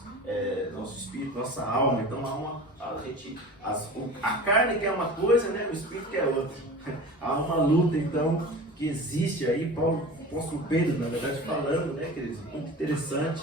nosso espírito, nossa alma. Então a carne quer uma coisa, né? O espírito quer outra. Há uma luta, então, que existe aí. Paulo, apóstolo Pedro, na verdade, falando, né, queridos? Muito interessante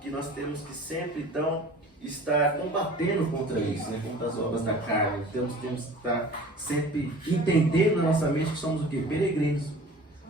que nós temos que sempre, então, estar combatendo contra isso, né? Contra as obras da carne. Temos que estar sempre entendendo na nossa mente que somos o quê? Peregrinos,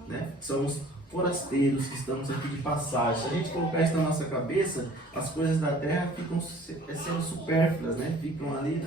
né? Somos forasteiros, que estamos aqui de passagem. Se a gente colocar isso na nossa cabeça, as coisas da terra ficam sendo supérfluas, né? Ficam ali,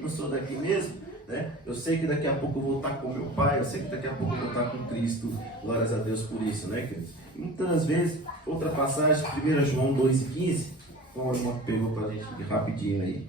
não sou daqui mesmo, né? Eu sei que daqui a pouco eu vou estar com meu Pai, eu sei que daqui a pouco eu vou estar com Cristo, glórias a Deus por isso, né, queridos? E muitas vezes, outra passagem, 1 João 2,15, como a irmã pegou para a gente rapidinho aí.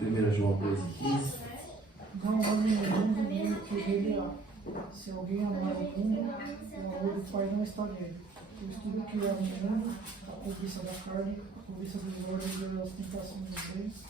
1 João 2,15. Não olhem o mundo nem o que dele há. Se alguém amar o mundo, o amor do Pai não está nele. Pois tudo que há no mundo, a cobiça da carne, a cobiça dos olhos e as tentações dos bens,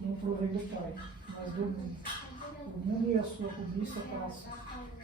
não provém do Pai, mas do mundo. O mundo e a sua cobiça passam,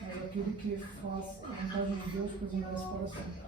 mas aquele que faz a vontade de Deus permanece para sempre.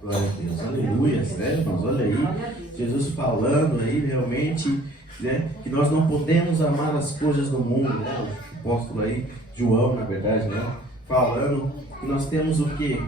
Glória a Deus, aleluia, né, irmãos? Olha aí, Jesus falando aí realmente, né, que nós não podemos amar as coisas do mundo, né? O apóstolo aí, João, na verdade, né? Falando que nós temos o quê?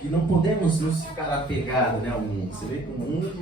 Que não podemos nos ficar apegados, né, ao mundo. Você vê que o mundo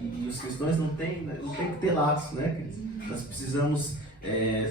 e os cristãos não tem que ter laços, né? Nós precisamos,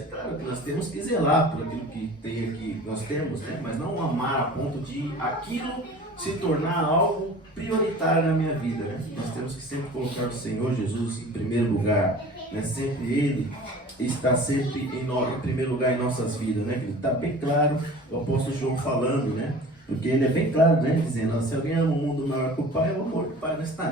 claro que nós temos que zelar por aquilo que tem aqui, nós temos, né? Mas não amar a ponto de aquilo se tornar algo prioritário na minha vida, né? Nós temos que sempre colocar o Senhor Jesus em primeiro lugar, né? Sempre Ele está sempre em primeiro lugar em nossas vidas, né? Está bem claro o apóstolo João falando, né? Porque ele é bem claro, né? Dizendo, se alguém ama o mundo maior que o Pai, o amor do Pai não está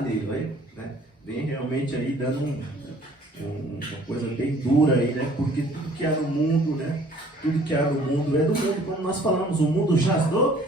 nele, né? Vem realmente aí dando uma coisa bem dura aí, né? Porque tudo que há no mundo, né? Tudo que há no mundo é do mundo, como nós falamos, o mundo jaz do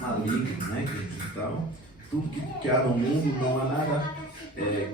maligno, né? Então, tudo que há no mundo, não há nada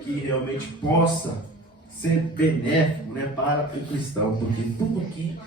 que realmente possa ser benéfico, né, para o cristão, porque tudo que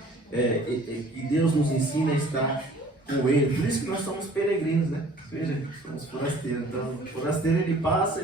Deus nos ensina está com Ele. Por isso que nós somos peregrinos, né? Veja, somos forasteiros. Então, o forasteiro ele passa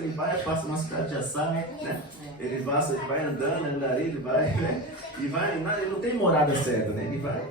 uma cidade, já sai, né? Ele vai andando, ele vai, né? E vai, ele não tem morada certa, né? Ele vai.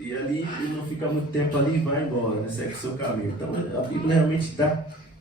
E ali, ele não fica muito tempo ali e vai embora, né? Segue o seu caminho. Então, a Bíblia realmente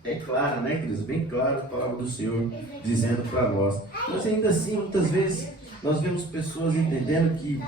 é clara, né, queridos? Bem clara a palavra do Senhor dizendo para nós. Mas ainda assim, muitas vezes, nós vemos pessoas dizendo que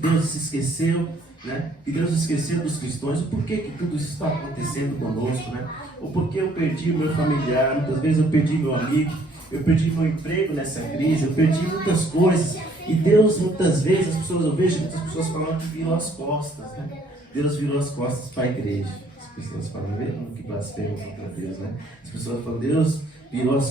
Deus se esqueceu, né? Que Deus esqueceu dos cristãos. Por que tudo isso está acontecendo conosco, né? Ou porque eu perdi o meu familiar, muitas vezes eu perdi meu amigo, eu perdi meu emprego nessa crise, eu perdi muitas coisas. E Deus, muitas vezes, eu vejo muitas pessoas falando que virou as costas, né? Deus virou as costas para a igreja. As pessoas falam, vê como que blasfemam contra Deus, né? As pessoas falam, Deus virou as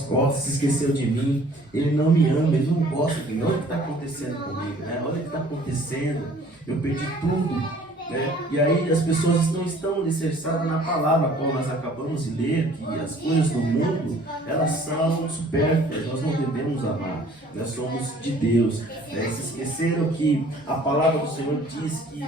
costas, se esqueceu de mim, Ele não me ama, Ele não gosta de mim. Olha o que está acontecendo comigo, né? Olha o que está acontecendo, eu perdi tudo, né? E aí as pessoas não estão alicerçadas na palavra, a qual nós acabamos de ler, que as coisas do mundo, elas são supérfluas, nós não devemos amar, nós somos de Deus, né? Se esqueceram que a palavra do Senhor diz que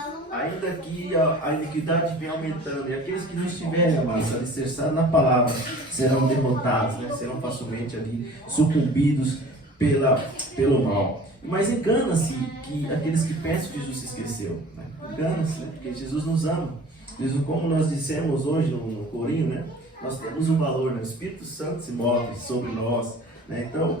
ainda que a iniquidade venha aumentando, e aqueles que não estiverem, amados, alicerçados na palavra, serão derrotados, né? Serão facilmente ali sucumbidos pelo mal. Mas engana-se que aqueles que pensam que Jesus se esqueceu, né? Engana-se, né? Porque Jesus nos ama. Jesus, como nós dissemos hoje no corinho, né? Nós temos um valor, né? O Espírito Santo se move sobre nós, né? Então,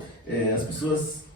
as pessoas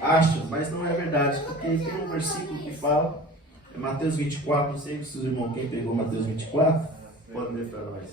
acham, mas não é verdade, porque tem um versículo que fala, Mateus 24, não sei se os irmãos, quem pegou Mateus 24, pode ler para nós.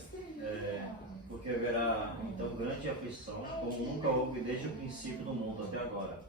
Porque haverá então grande aflição, como nunca houve desde o princípio do mundo até agora,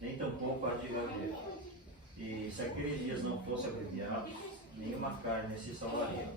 nem tampouco há de haver. E se aqueles dias não fossem abreviados, nenhuma carne se salvaria,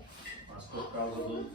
mas por causa dos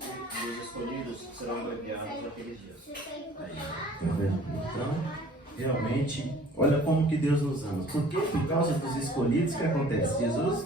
escolhidos serão abreviados aqueles dias. Então, realmente, olha como que Deus nos ama. Porque por causa dos escolhidos, o que acontece? Jesus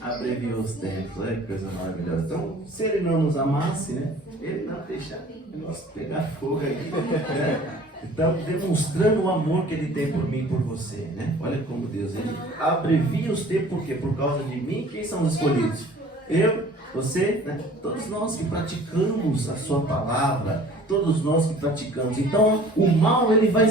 abreviou os tempos, olha que coisa maravilhosa. Então, se Ele não nos amasse, né? Ele não deixaria nós pegar fogo aqui, né? Então, demonstrando o amor que Ele tem por mim e por você, né? Olha como Deus, Ele abrevia os tempos, por quê? Por causa de mim. Quem são os escolhidos? Eu, você, né? Todos nós que praticamos a sua palavra, todos nós que praticamos. Então, o mal, ele vai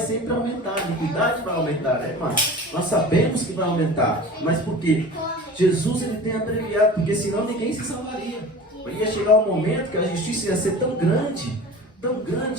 sempre aumentar, a iniquidade vai aumentar, né, irmão? Nós sabemos que vai aumentar, mas por quê? Jesus, ele tem abreviado, porque senão ninguém se salvaria. Ia chegar um momento que a justiça ia ser tão grande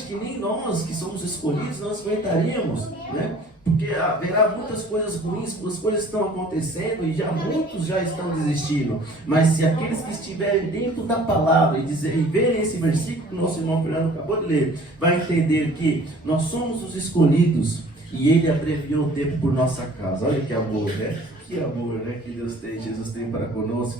que nem nós que somos escolhidos nós aguentaríamos, né? Porque haverá muitas coisas ruins, as coisas estão acontecendo e muitos já estão desistindo. Mas se aqueles que estiverem dentro da palavra e verem esse versículo que o nosso irmão Fernando acabou de ler, vai entender que nós somos os escolhidos e Ele abreviou o tempo por nossa causa. Olha que amor, né? Que amor, né? Que Deus tem, Jesus tem para conosco,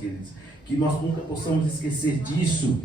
queridos. Que nós nunca possamos esquecer disso.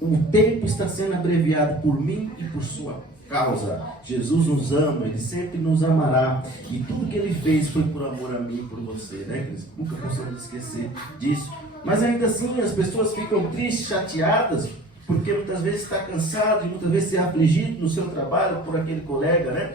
O tempo está sendo abreviado por mim e por sua causa. Jesus nos ama, Ele sempre nos amará. E tudo que Ele fez foi por amor a mim e por você, né, queridos? Nunca possamos esquecer disso. Mas ainda assim as pessoas ficam tristes, chateadas, porque muitas vezes está cansado e muitas vezes ser afligido no seu trabalho por aquele colega, né?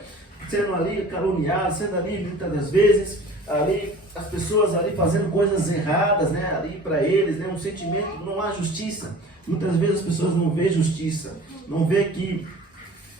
Sendo ali caluniado, sendo ali muitas das vezes ali as pessoas ali fazendo coisas erradas, né? Ali para eles, né? Um sentimento, não há justiça. Muitas vezes as pessoas não vê justiça, não vê que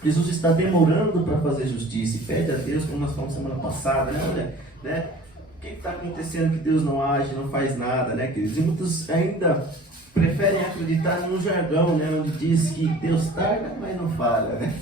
Jesus está demorando para fazer justiça e pede a Deus, como nós falamos semana passada, né? Olha, né? O que está acontecendo que Deus não age, não faz nada, né, queridos? E muitos ainda preferem acreditar no jargão, né? Onde diz que Deus tarda, mas não falha, né?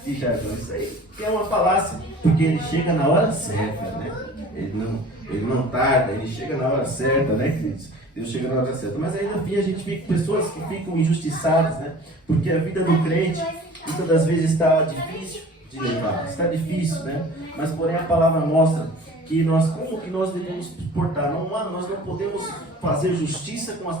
Que jargão, isso aí que é uma falácia, porque Ele chega na hora certa, né? Ele não tarda, Ele chega na hora certa, né, queridos? Deus chega na hora certa. Mas ainda assim a gente fica com pessoas que ficam injustiçadas, né? Porque a vida do crente muitas das vezes está difícil de levar, está difícil, né? Mas porém a palavra mostra que como que nós devemos portar. Nós não podemos fazer justiça com as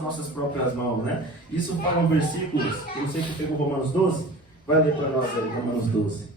nossas próprias mãos, né? Isso fala um versículo, eu sei que pegou Romanos 12, vai ler para nós aí, Romanos 12,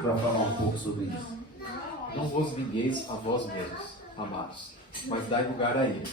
para falar um pouco sobre isso. Não vos vingueis a vós mesmos, amados, mas dai lugar a ele,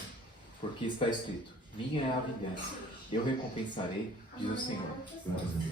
porque está escrito: minha é a vingança, eu recompensarei, diz o Senhor.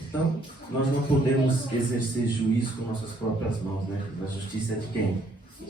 Então, nós não podemos exercer juízo com nossas próprias mãos, né? A justiça é de quem? De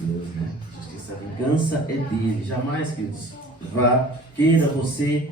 Deus, né? A justiça, a vingança é dele. Jamais, queridos, queira você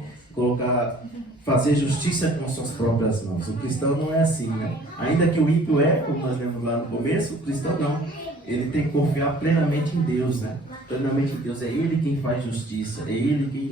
fazer justiça com suas próprias mãos. O cristão não é assim, né? Ainda que o ímpio como nós lemos lá no começo, o cristão não. Ele tem que confiar plenamente em Deus, né? Plenamente em Deus. É Ele quem faz justiça. É Ele quem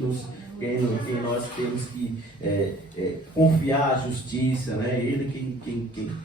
nós temos que confiar a justiça, né? É Ele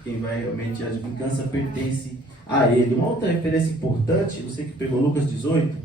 quem vai realmente, a vingança pertence a Ele. Uma outra referência importante, você que pegou Lucas 18,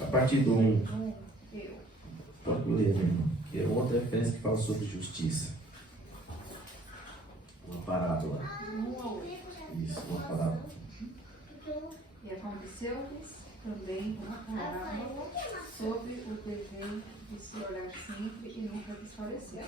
a partir do 1. Pode ler, né, irmão? Que é outra referência que fala sobre justiça. Uma parábola. Isso, uma parábola. E aconteceu-lhes também uma parábola sobre o dever de se orar sempre e nunca desfalecer,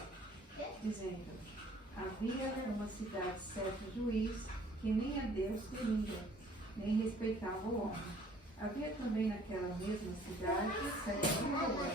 dizendo: havia uma cidade certo juiz que nem a Deus temia, nem respeitava o homem. Havia também naquela mesma cidade certo senhor,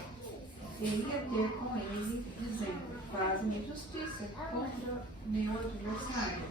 e ia ter com ele, dizendo: faz-me justiça contra meu adversário.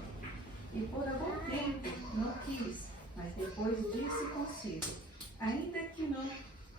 E por algum tempo não quis, mas depois disse consigo: ainda que não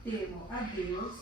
temo a Deus,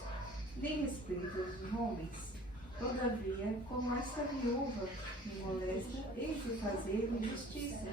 nem respeito os homens, todavia, como essa viúva me molesta, hei de fazer-lhe justiça,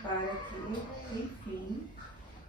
para que, enfim,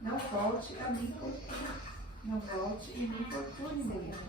não volte e me importune muito.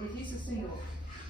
E disse o Senhor: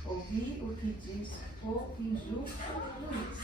ouvi o que diz o injusto juiz.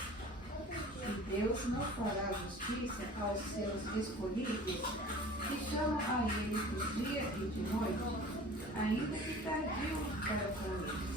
E Deus não fará justiça aos seus escolhidos, que chamam a ele de dia e de noite, ainda que tardio para com eles.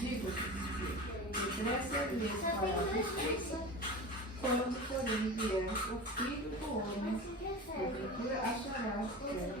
Digo-te, depressa-lhes fará justiça, quando porém vier o Filho do Homem, porventura achará terra.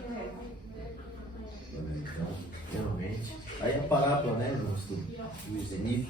Então, realmente, aí a parábola, né, do Zenith,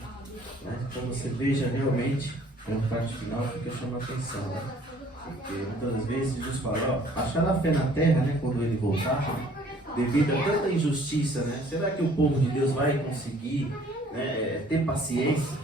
né, então você veja realmente, na parte final fica chamando a atenção, né, porque muitas das vezes Jesus fala, achará fé na terra, né, quando ele voltar, devido a tanta injustiça, né, será que o povo de Deus vai conseguir, né, ter paciência,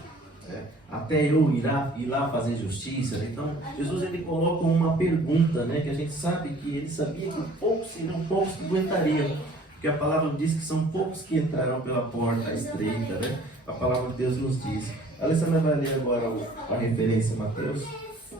até eu ir lá fazer justiça, né? Então Jesus ele coloca uma pergunta, né, que a gente sabe que ele sabia que poucos seriam poucos que aguentariam. Porque a palavra diz que são poucos que entrarão pela porta estreita, né? A palavra de Deus nos diz. A Alessandra vai ler agora a referência, Mateus.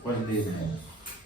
Pode ler, né?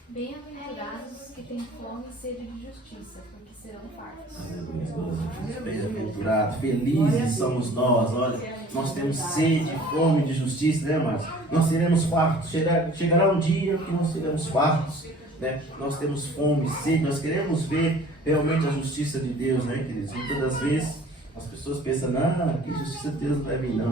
Bem-aventurados que têm fome e sede de justiça, porque serão fartos. Aleluia. Bem-aventurados, felizes somos nós. Olha, nós temos sede, fome de justiça, né, Márcio? Nós seremos fartos. Chegará um dia que nós seremos fartos, né? Nós temos fome, sede, nós queremos ver realmente a justiça de Deus, né, queridos? Muitas das vezes as pessoas pensam, não, que justiça de Deus não vai vir, não,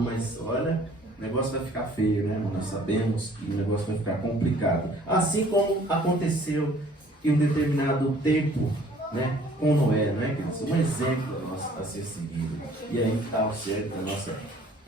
mas olha, o negócio vai ficar feio, né? Nós sabemos que o negócio vai ficar complicado. Assim como aconteceu em um determinado tempo, né, com Noé, né, queridos? Um exemplo a ser seguido. E aí está o certo da nossa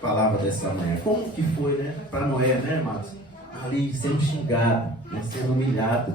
palavra dessa manhã. Como que foi, né, para Noé, né, Márcio? Ali sendo xingado, né, sendo humilhado,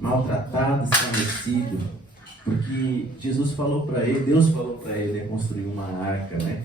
maltratado, escarnecido. Porque Jesus falou para ele, Deus falou para ele, né, construir uma arca, né?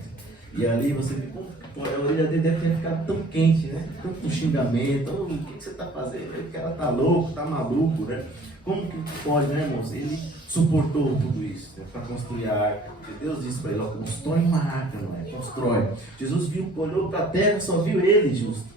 E ali você ficou, a orelha dele deve ter ficado tão quente, né? Tanto xingamento, o que você está fazendo? O cara tá louco, tá maluco, né? Como que pode, né, irmãos? Ele suportou tudo isso, né, para construir a arca. Porque Deus disse para ele, ó, constrói uma arca, não é? Constrói. Jesus olhou para a terra, só viu ele justo.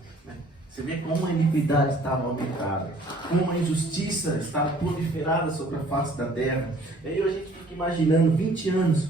Você vê como a iniquidade estava aumentada, como a injustiça estava proliferada sobre a face da terra. E aí a gente fica imaginando 20 anos,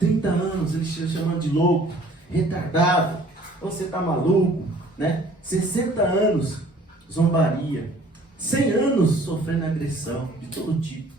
30 anos, eles chamando de louco, retardado, você está maluco, né? 60 anos, zombaria, 100 anos sofrendo agressão de todo tipo.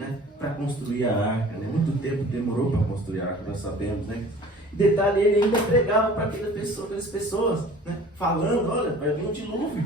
né, para construir a arca, né? Muito tempo demorou para construir a arca, nós sabemos, né? Detalhe, ele ainda pregava para aquelas pessoas, né, falando, olha, vai vir um dilúvio,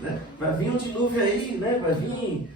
né? Vai vir um dilúvio aí, né? Vai vir,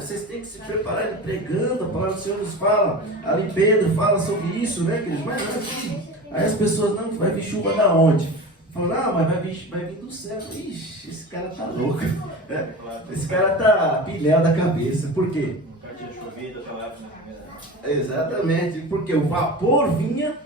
vocês têm que se preparar, ele pregando, a palavra do Senhor nos fala, ali Pedro fala sobre isso, né, queridos? Mas não, aí as pessoas, não, vai vir chuva da onde? Falam, mas vai vir do céu. Ixi, esse cara tá louco, né? Esse cara tá pilhado da cabeça, por quê? Nunca tinha chovido aquela época na primeira. Exatamente, porque o vapor vinha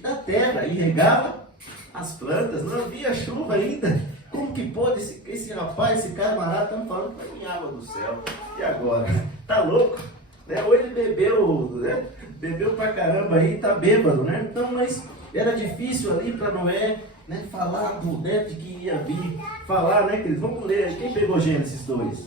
da terra e regava as plantas, não havia chuva ainda. Como que pode esse rapaz, esse camarada, estão falando que vai vir água do céu? E agora? Tá louco? Né? Ou ele bebeu, né? Bebeu pra caramba aí, tá bêbado, né? Então, mas era difícil ali para Noé, né, falar de que ia vir, falar, né, queridos? Vamos ler, quem pegou Gênesis 2?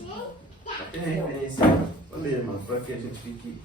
Tem referência, vou ler, irmão, para que a gente fique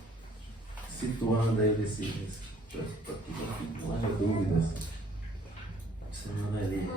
situando aí para que não haja dúvidas. Você não vai ler.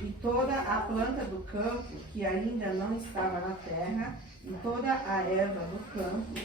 E toda a planta do campo que ainda não estava na terra, e toda a erva do campo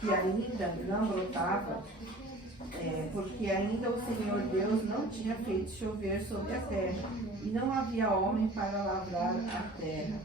que ainda não brotava, porque ainda o Senhor Deus não tinha feito chover sobre a terra, e não havia homem para lavrar a terra.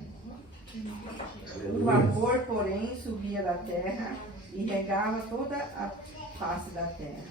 O vapor, porém, subia da terra e regava toda a face da terra.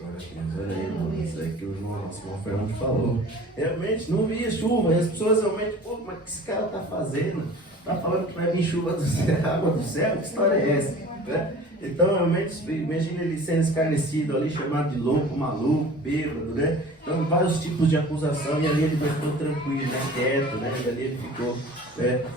Olha aí, irmão, isso aí que o irmão Fernando falou. Realmente não via chuva, e as pessoas realmente, pô, mas o que esse cara está fazendo? Está falando que vai vir chuva do céu, água do céu? Que história é essa? Né? Então, realmente, imagina ele sendo escarnecido ali, chamado de louco, maluco, bêbado, né? Então, vários tipos de acusação, e ali ele ficou tranquilo, né? Quieto, né? E ali ele ficou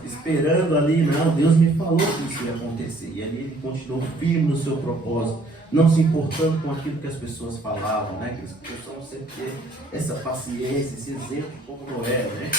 esperando ali, não, Deus me falou que isso ia acontecer. E ali ele continuou firme no seu propósito, não se importando com aquilo que as pessoas falavam, né? Que as pessoas sempre ter essa paciência, esse exemplo como Noé, né?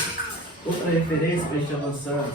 Outra referência para a gente avançar,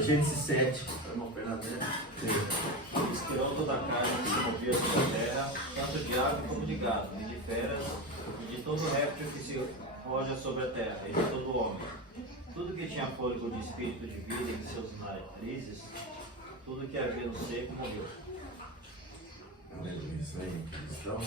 Gênesis 7, irmão Fernando, né? Inspirou toda a carne que se movia sobre a terra, tanto de ave como de gado, e de feras, e de todo réptil que se roja sobre a terra, e de todo homem. Tudo que tinha fôlego de espírito de vida em seus narizes, tudo que havia no seco morreu. Aleluia, isso aí. Então,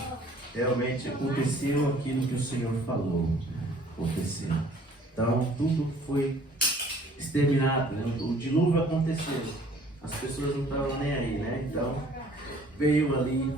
realmente aconteceu aquilo que o Senhor falou. Aconteceu. Então, tudo foi exterminado, né? O dilúvio aconteceu. As pessoas não estavam nem aí, né? Então, veio ali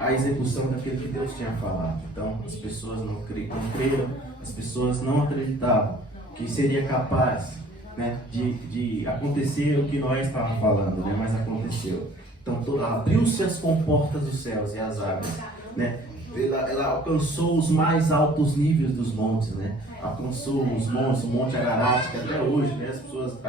a execução daquilo que Deus tinha falado. Então, as pessoas não creram, as pessoas não acreditavam que seria capaz, né, de acontecer o que Noé estava falando, né? Mas aconteceu. Então, abriu-se as comportas dos céus e as águas, né? Ela alcançou os mais altos níveis dos montes, né? Alcançou os montes, o Monte Ararat, que até hoje, né, as pessoas, a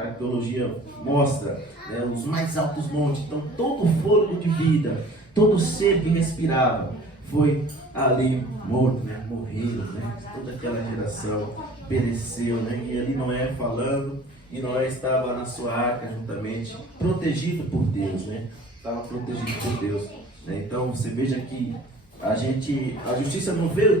arqueologia mostra, né, os mais altos montes. Então, todo o fôlego de vida, todo ser que respirava, foi ali morto, né? Morreu, né? Toda aquela geração pereceu, né? E ali Noé falando, e Noé estava na sua arca juntamente, protegido por Deus, né? Estava protegido por Deus, né? Então, você veja que a justiça não veio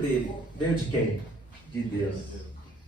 dele, veio de quem? De Deus.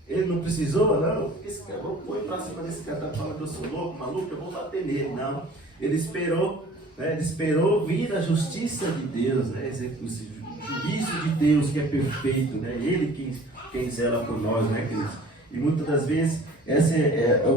Ele não precisou, não, esse cara, vou pôr pra cima desse cara, tá falando que eu sou louco, maluco, eu vou bater nele. Não, ele esperou, né? Ele esperou vir a justiça de Deus, né? Esse juízo de Deus que é perfeito, né? Ele quem zela por nós, né, queridos? E muitas das vezes, esse é o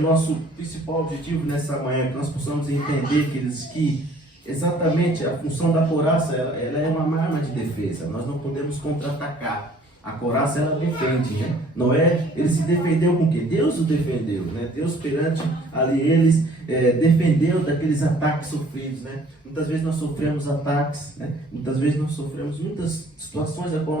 nosso principal objetivo nessa manhã, que nós possamos entender, queridos, que exatamente a função da couraça, ela é uma arma de defesa. Nós não podemos contra-atacar. A couraça, ela defende, né? Noé, ele se defendeu com o quê? Deus o defendeu, né? Deus perante ali eles defendeu daqueles ataques sofridos, né? Muitas vezes nós sofremos ataques, né? Muitas vezes nós sofremos muitas situações a qual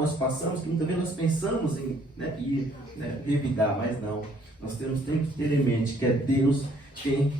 nós passamos, que muitas vezes nós pensamos em, né, ir, né, revidar, mas não. Nós temos que ter em mente que é Deus quem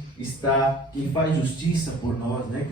faz justiça por nós, né?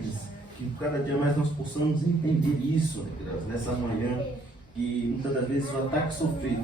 Que cada dia mais nós possamos entender isso, né, nessa manhã, que muitas das vezes o ataque sofrido,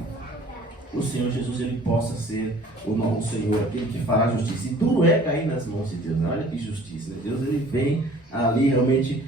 o Senhor Jesus, ele possa ser o nosso Senhor, aquele que fará justiça. E duro é cair nas mãos de Deus, né? Olha que justiça, né? Deus, ele vem ali realmente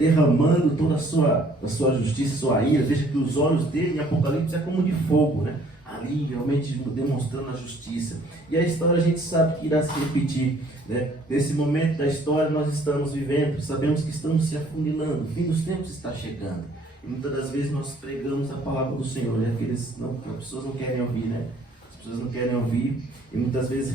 derramando toda a sua justiça, sua ira, deixa que os olhos dele em Apocalipse é como de fogo, né? ali realmente demonstrando a justiça. E a história a gente sabe que irá se repetir, né? Nesse momento da história nós estamos vivendo, sabemos que estamos se afunilando, o fim dos tempos está chegando. E muitas das vezes nós pregamos a palavra do Senhor, né? As pessoas não querem ouvir, né? As pessoas não querem ouvir e muitas vezes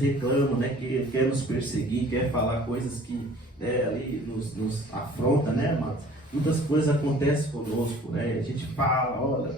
reclamam, né? Que quer nos perseguir, quer falar coisas que, né, ali nos afronta, né, amados? Muitas coisas acontecem conosco, né? A gente fala, olha,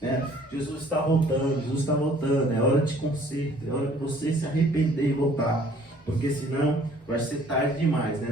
né? Jesus está voltando, é hora de conserto, é hora de você se arrepender e voltar, porque senão vai ser tarde demais, né?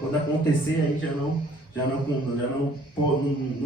Quando acontecer aí já não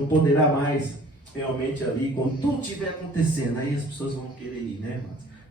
poderá mais realmente ali, quando tudo estiver acontecendo, aí as pessoas vão querer ir, né?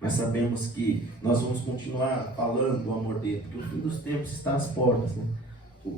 Mas sabemos que nós vamos continuar falando do amor dele, porque o fim dos tempos está às portas, né?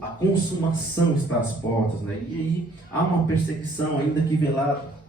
A consumação está às portas, né? E aí há uma perseguição ainda que velada.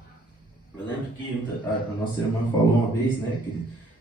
Eu lembro que a nossa irmã falou uma vez, né,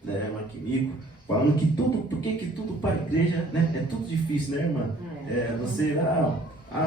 irmã Kimiko, falando que tudo, por que tudo para a igreja, né, é tudo difícil, né, irmã?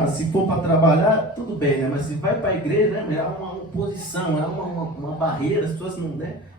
Se for para trabalhar, tudo bem, né? Mas se vai para a igreja, né, há uma oposição, há uma barreira, as pessoas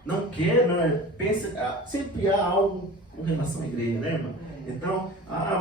não querem, né, pensa, sempre há algo com relação à igreja, né, irmã? Então,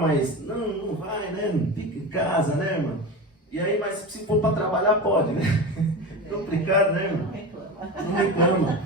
mas não vai, né? Fica em casa, né, irmã? E aí, mas se for para trabalhar, pode, né? Complicado, né, irmã? Não reclama.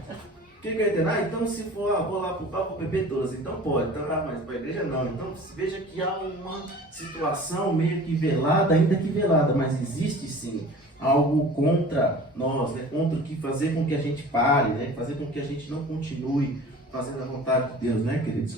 O que quer dizer? Então se for, vou lá para o palco beber todas, então pode. Então, mas para a igreja não. Então veja que há uma situação meio que velada, ainda que velada, mas existe sim algo contra nós, né? Contra o que fazer com que a gente pare, né? Fazer com que a gente não continue fazendo a vontade de Deus, né, queridos?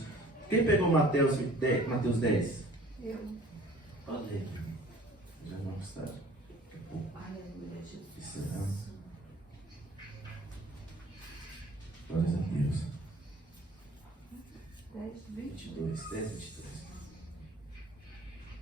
Quem pegou Mateus 10? Eu. Olha aí. Já não está. Aleluia, Jesus. Isso é. Glórias a Deus. 10:22.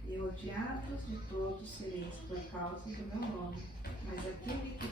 E odiados de todos sereis por causa do meu nome, mas aquele que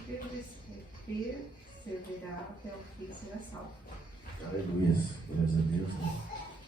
perseverar até o fim será salvo. Aleluia. Glórias a Deus. Né?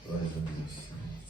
Glórias a Deus.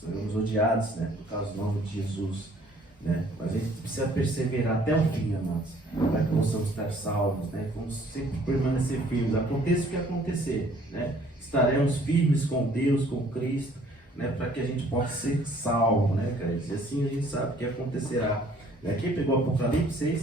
Seremos odiados, né, por causa do nome de Jesus. Né? Mas a gente precisa perseverar até o fim, amados, para que possamos estar salvos, né? Vamos sempre permanecer firmes, aconteça o que acontecer, né? Estaremos firmes com Deus, com Cristo, né? Para que a gente possa ser salvo, né, cara? E assim a gente sabe que acontecerá. Quem pegou Apocalipse 6?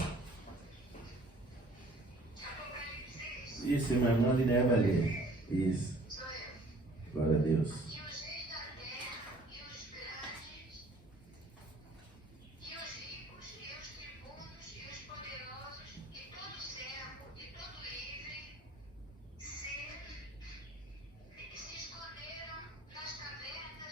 Isso, irmã Liné vai ler. Isso. Glória a Deus.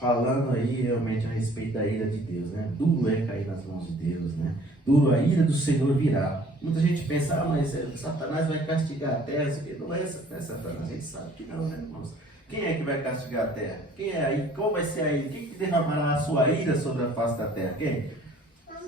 Falando aí realmente a respeito da ira de Deus, né? Duro é cair nas mãos de Deus, né? Duro a ira do Senhor virá. Muita gente pensa, mas Satanás vai castigar a terra. Não é Satanás, a gente sabe que não, né, irmãos? Quem é que vai castigar a terra? Quem é aí? Qual vai ser a ira? Quem que derramará a sua ira sobre a face da terra? Quem?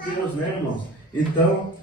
Deus, né, irmãos? Então,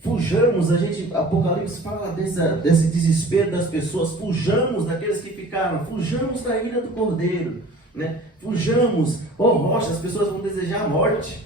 fujamos, Apocalipse fala desse desespero das pessoas, fujamos daqueles que ficaram, fujamos da ira do Cordeiro, né? Fujamos, rocha, as pessoas vão desejar a morte,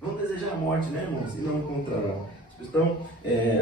vão desejar a morte, né, irmãos? E não encontrarão. Então,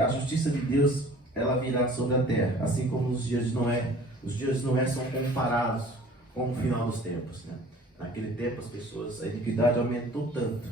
a justiça de Deus, ela virá sobre a terra, assim como nos dias de Noé. Os dias de Noé são comparados com o final dos tempos, né? Naquele tempo a iniquidade aumentou tanto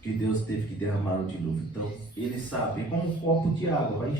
que Deus teve que derramar o dilúvio. Então, ele sabe, é como um copo de água, vai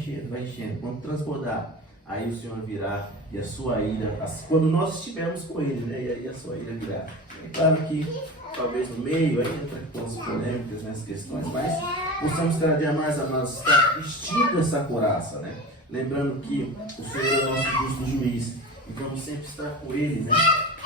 enchendo, quando transbordar, aí o Senhor virá e a sua ira, quando nós estivermos com ele, né? E aí a sua ira virá. É claro que, talvez no meio, aí entra com as polêmicas nessas questões, mas possamos cada dia mais, amados, estar vestindo essa couraça, né? Lembrando que o Senhor é o nosso justo juiz, e vamos sempre estar com ele, né?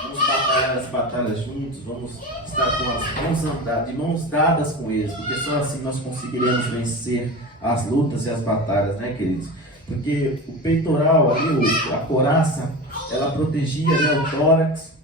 Vamos batalhar as batalhas juntos, vamos estar com as de mãos dadas com eles, porque só assim nós conseguiremos vencer as lutas e as batalhas, né, queridos? Porque o peitoral ali, a couraça, ela protegia, né, o tórax,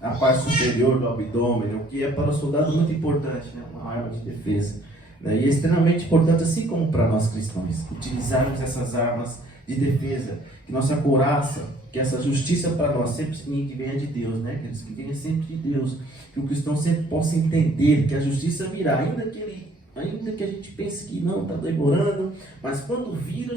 a parte superior do abdômen, o que é para o soldado muito importante, né? Uma arma de defesa. Né? E é extremamente importante, assim como para nós cristãos, utilizarmos essas armas de defesa, que nossa couraça, que essa justiça para nós sempre que venha de Deus, né? Que venha sempre de Deus, que o cristão sempre possa entender que a justiça virá, ainda que a gente pense que não, está demorando, mas quando vir a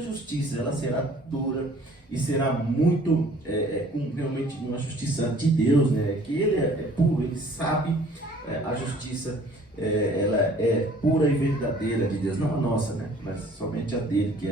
justiça, ela será dura e será muito, realmente uma justiça de Deus, né? Que Ele é puro, Ele sabe a justiça, ela é pura e verdadeira de Deus, não a nossa, né? Mas somente a dele que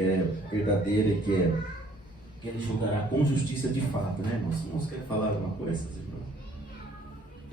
é verdadeira e que Ele julgará com justiça de fato, né, irmãos? Irmãos, querem falar alguma coisa, irmãos?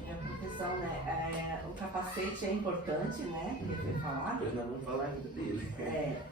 A proteção, né? O capacete é importante, né? Que foi falado. Depois nós vamos falar ainda dele.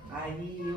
Aí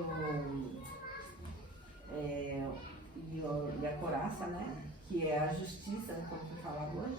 e a couraça, né? Que é a justiça, como foi falado hoje.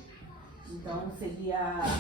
Então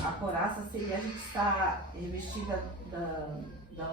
a couraça seria a gente estar revestida da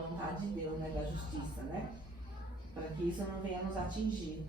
vontade de Deus, né? Da justiça, né? Para que isso não venha nos atingir.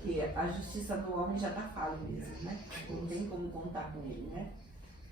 Porque a justiça do homem já está falha mesmo, né? Não tem como contar com ele, né?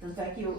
Tanto é que as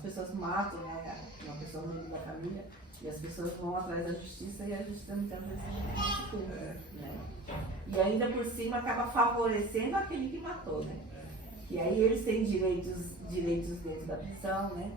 pessoas matam, né? Uma pessoa no meio da família, e as pessoas vão atrás da justiça e a justiça muitas vezes não tem, né? E ainda por cima acaba favorecendo aquele que matou, né? E aí eles têm direitos dentro da prisão, né?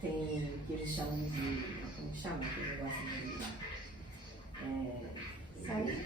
Tem que eles chamam de. Como que chama aquele negócio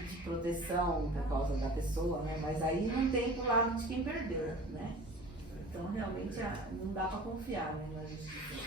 de proteção por causa da pessoa, né? Mas aí não tem pro lado de quem perdeu, né? Então realmente não dá para confiar, né, na justiça.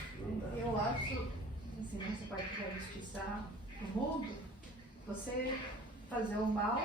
Eu acho, assim, nessa parte da justiça no mundo, você fazer o mal,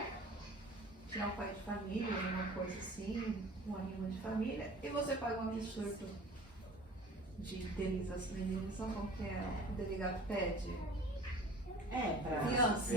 tirar um pai de família, alguma coisa assim, uma rima de família, e você paga um absurdo de indenização, como que o delegado pede. Pra Fiança.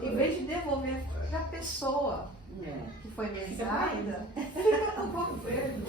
Em Em vez de devolver para a pessoa que foi lesada, fica no governo.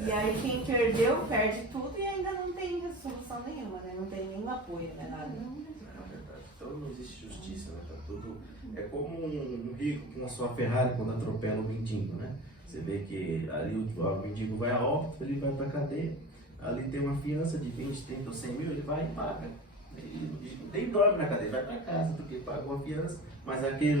E aí quem perdeu, perde tudo e ainda não tem solução nenhuma, né? Não tem nenhum apoio, né? Nada. Na verdade, então não existe justiça, né? Tá tudo... É como um rico com a sua Ferrari quando atropela um mendigo, né? Você vê que ali o mendigo vai a óbito, ele vai para a cadeia, ali tem uma fiança de 20, 30 ou 100 mil, ele vai e paga. Ele nem dorme na cadeia, vai para casa porque pagou a fiança, mas aquele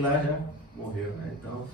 lá já morreu, né? Então,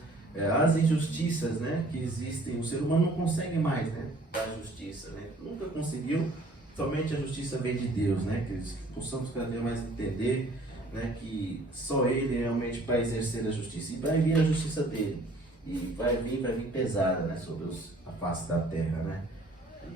as injustiças, né, que existem, o ser humano não consegue mais, né, dar justiça, né? Nunca conseguiu, somente a justiça vem de Deus, né? Que possamos cada vez mais entender, né, que só Ele realmente vai exercer a justiça, e vai vir a justiça dele, e vai vir pesada, né, sobre a face da terra, né?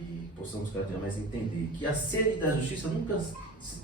E possamos cada vez mais entender que a sede da justiça nunca se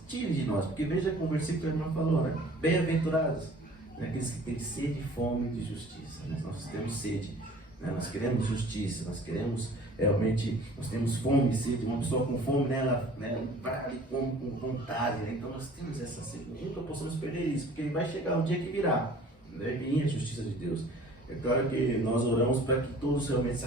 tire de nós, porque veja como o versículo que a irmã falou, né? Bem-aventurados, né? Aqueles que têm sede e fome de justiça, né? Nós temos sede, né? Nós queremos justiça, nós queremos realmente, nós temos fome e sede. Uma pessoa com fome, né? Ela vai ali com vontade, né? Então nós temos essa sede, nunca possamos perder isso, porque vai chegar o dia que virá, vai vir a justiça de Deus. É claro que nós oramos para que todos realmente se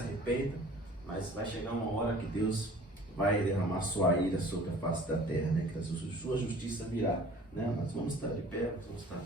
arrependam, mas vai chegar uma hora que Deus vai derramar sua ira sobre a face da terra, né? Que a sua justiça virá, né? Nós vamos estar de pé, nós vamos estar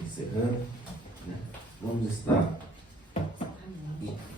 encerrando, né? Vamos estar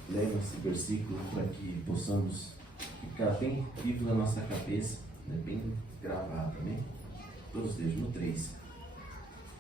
lendo esse versículo para que possamos ficar bem vivo na nossa cabeça, né? Bem gravado, amém? Todos vejam no 3.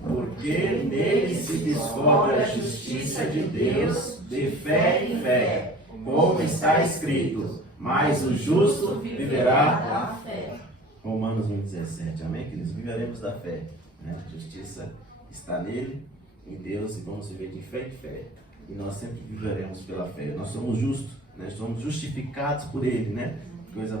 Porque nele se descobre a justiça de Deus de fé em fé, como está escrito, mas o justo viverá da fé. Romanos 1,17, amém? Que nós viveremos da fé, né? A justiça está nele, em Deus, e vamos viver de fé em fé. E nós sempre viveremos pela fé. Nós somos justos, né? Somos justificados por Ele, né? Coisa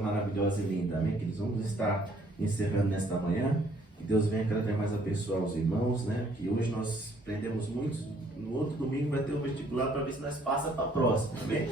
maravilhosa e linda, amém? Que nós vamos estar encerrando nesta manhã. Que Deus venha cada vez mais abençoar os irmãos, né? Que hoje nós aprendemos muito. No outro domingo vai ter o vestibular para ver se nós passamos para a próxima, amém?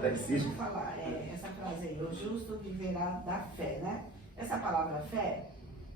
Deixa eu falar, essa frase aí, o justo viverá da fé, né? Essa palavra fé,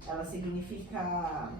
ela significa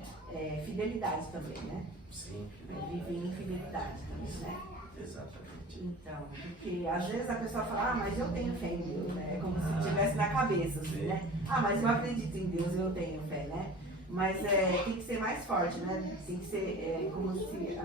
fidelidade também, né? Sim. Viver em fidelidade também, né? Exatamente. Então, porque às vezes a pessoa fala, mas eu tenho fé em Deus, né? É como se tivesse na cabeça, assim, né? Mas eu acredito em Deus, eu tenho fé, né? Mas tem que ser mais forte, né? Tem que ser como se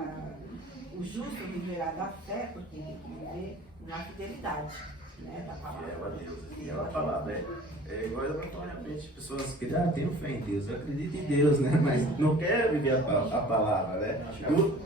o justo viverá da fé, porque ele tem que viver na fidelidade, né, da palavra. Fiel a Deus. Fiel a palavra. É igual realmente pessoas que tenho fé em Deus, acreditam em Deus, né? Mas não quer viver a palavra, né?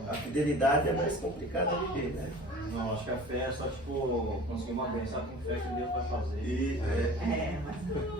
A fidelidade é mais complicada de viver, né? Não, acho que a fé é só, tipo, conseguir uma bênção com fé que Deus vai fazer. E, Mas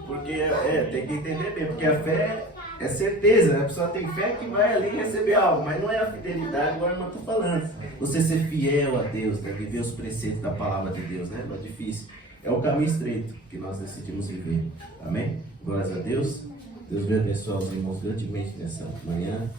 porque tem que entender bem, porque a fé é certeza, né? A pessoa tem fé que vai ali receber algo, mas não é a fidelidade, igual a irmã está falando. Você ser fiel a Deus, né? Viver os preceitos da palavra de Deus, né? Não é difícil. É o caminho estreito que nós decidimos viver. Amém? Glórias a Deus. Deus vai abençoar os irmãos grandemente nessa manhã.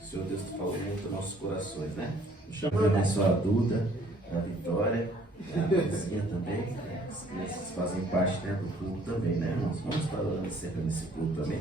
O Senhor Deus falou muito aos nossos corações, né? Chama a abençoar a Duda, a Vitória, a vizinha também. Né? As crianças fazem parte, né, do culto também, né, irmãos? Vamos estar orando sempre nesse culto também.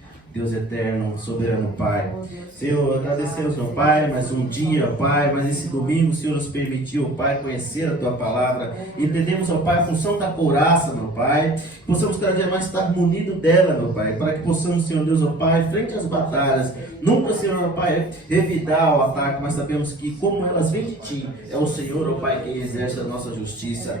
Deus eterno, soberano Pai, Senhor, agradecemos, meu Pai, mais um dia, Pai, mais esse domingo o Senhor nos permitiu, Pai, conhecer a Tua Palavra. Entendemos, ó Pai, a função da couraça, meu Pai, possamos cada dia mais estar munido dela, meu Pai, para que possamos, Senhor Deus, ó Pai, frente às batalhas, nunca, Senhor, ó Pai, evitar o ataque, mas sabemos que como elas vêm de Ti, é o Senhor, ó Pai, quem exerce a nossa justiça.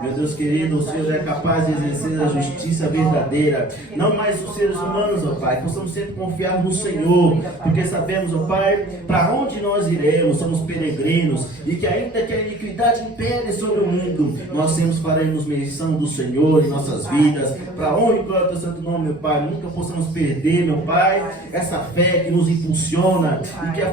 Meu Deus querido, o Senhor é capaz de exercer a justiça verdadeira, não mais os seres humanos, ó Pai, possamos sempre confiar no Senhor, porque sabemos, ó Pai, para onde nós iremos, somos peregrinos, e que ainda que a iniquidade impere sobre o mundo, nós sempre faremos menção do Senhor em nossas vidas, para onde, glória ao teu santo nome, meu Pai, nunca possamos perder, meu Pai, essa fé que nos impulsiona, e que a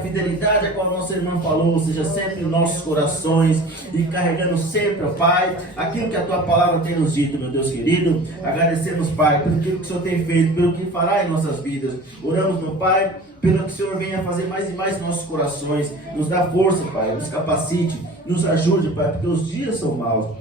fidelidade a qual nossa irmã falou, seja sempre em nossos corações, e carregando sempre, ó Pai, aquilo que a Tua Palavra tem nos dito, meu Deus querido. Agradecemos, Pai, pelo que o Senhor tem feito, pelo que fará em nossas vidas. Oramos, meu Pai, pelo que o Senhor venha fazer mais e mais em nossos corações. Nos dá força, Pai, nos capacite, nos ajude, Pai, porque os dias são maus.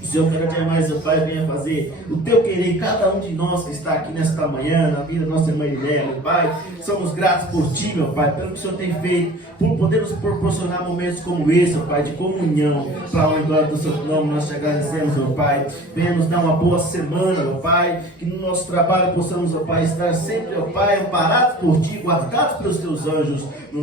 O Senhor cada dia mais, meu Pai, venha fazer o Teu querer em cada um de nós que está aqui nesta manhã, na vida da nossa irmã Iléia, meu Pai. Somos gratos por Ti, meu Pai, pelo que o Senhor tem feito, por poder nos proporcionar momentos como esse, meu Pai, de comunhão, para a glória do Seu nome. Nós te agradecemos, meu Pai. Venha nos dar uma boa semana, meu Pai, que no nosso trabalho possamos, meu Pai, estar sempre, meu Pai, amparados por Ti, guardados pelos Teus anjos. No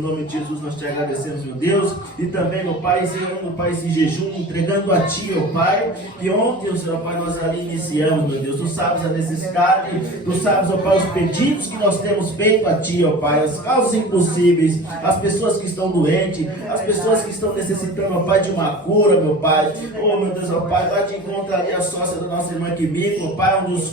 nome de Jesus nós te agradecemos, meu Deus, e também, meu Pai, encerrando, meu Pai, esse jejum, entregando a Ti, meu Pai, que ontem, Senhor Pai, nós ali iniciamos, meu Deus. Tu sabes a necessidade, Tu sabes, ó Pai, os pedidos que nós temos feito a Ti, ó Pai, as causas impossíveis, as pessoas que estão doentes, as pessoas que estão necessitando, ó Pai, de uma cura, meu Pai. Oh, meu Deus, ó Pai, lá te encontra ali a sócia da nossa irmã Kimiko, ó Pai, um dos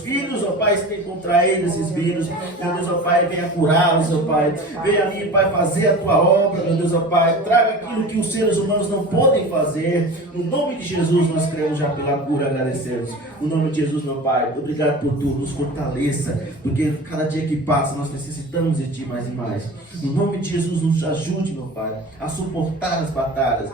filhos, ó Pai, que tem contraído esses vírus. Meu Deus, ó Pai, venha curá-los, ó Pai. Venha ali, Pai, fazer a Tua obra, meu Deus, ó Pai. Traga aquilo que os seres humanos não podem fazer. No nome de Jesus, nós cremos já pela cura, agradecemos. No nome de Jesus, meu Pai, obrigado por tudo, nos fortaleça, porque cada dia que passa nós necessitamos de Ti mais e mais. No nome de Jesus, nos ajude, meu Pai, a suportar as batalhas,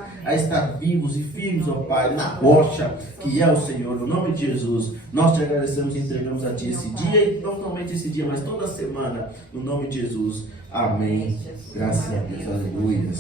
a estar vivos e firmes, ó Pai, na rocha que é o Senhor. No nome de Jesus, nós Te agradecemos e entregamos a Ti esse dia, e não somente esse dia, mas toda semana, no nome de Jesus. Amém. Graças a Deus, aleluia.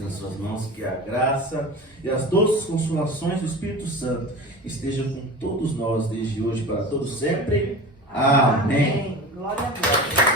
Nas suas mãos, que a graça e as doces consolações do Espírito Santo estejam com todos nós, desde hoje para todos sempre. Amém. Glória a Deus.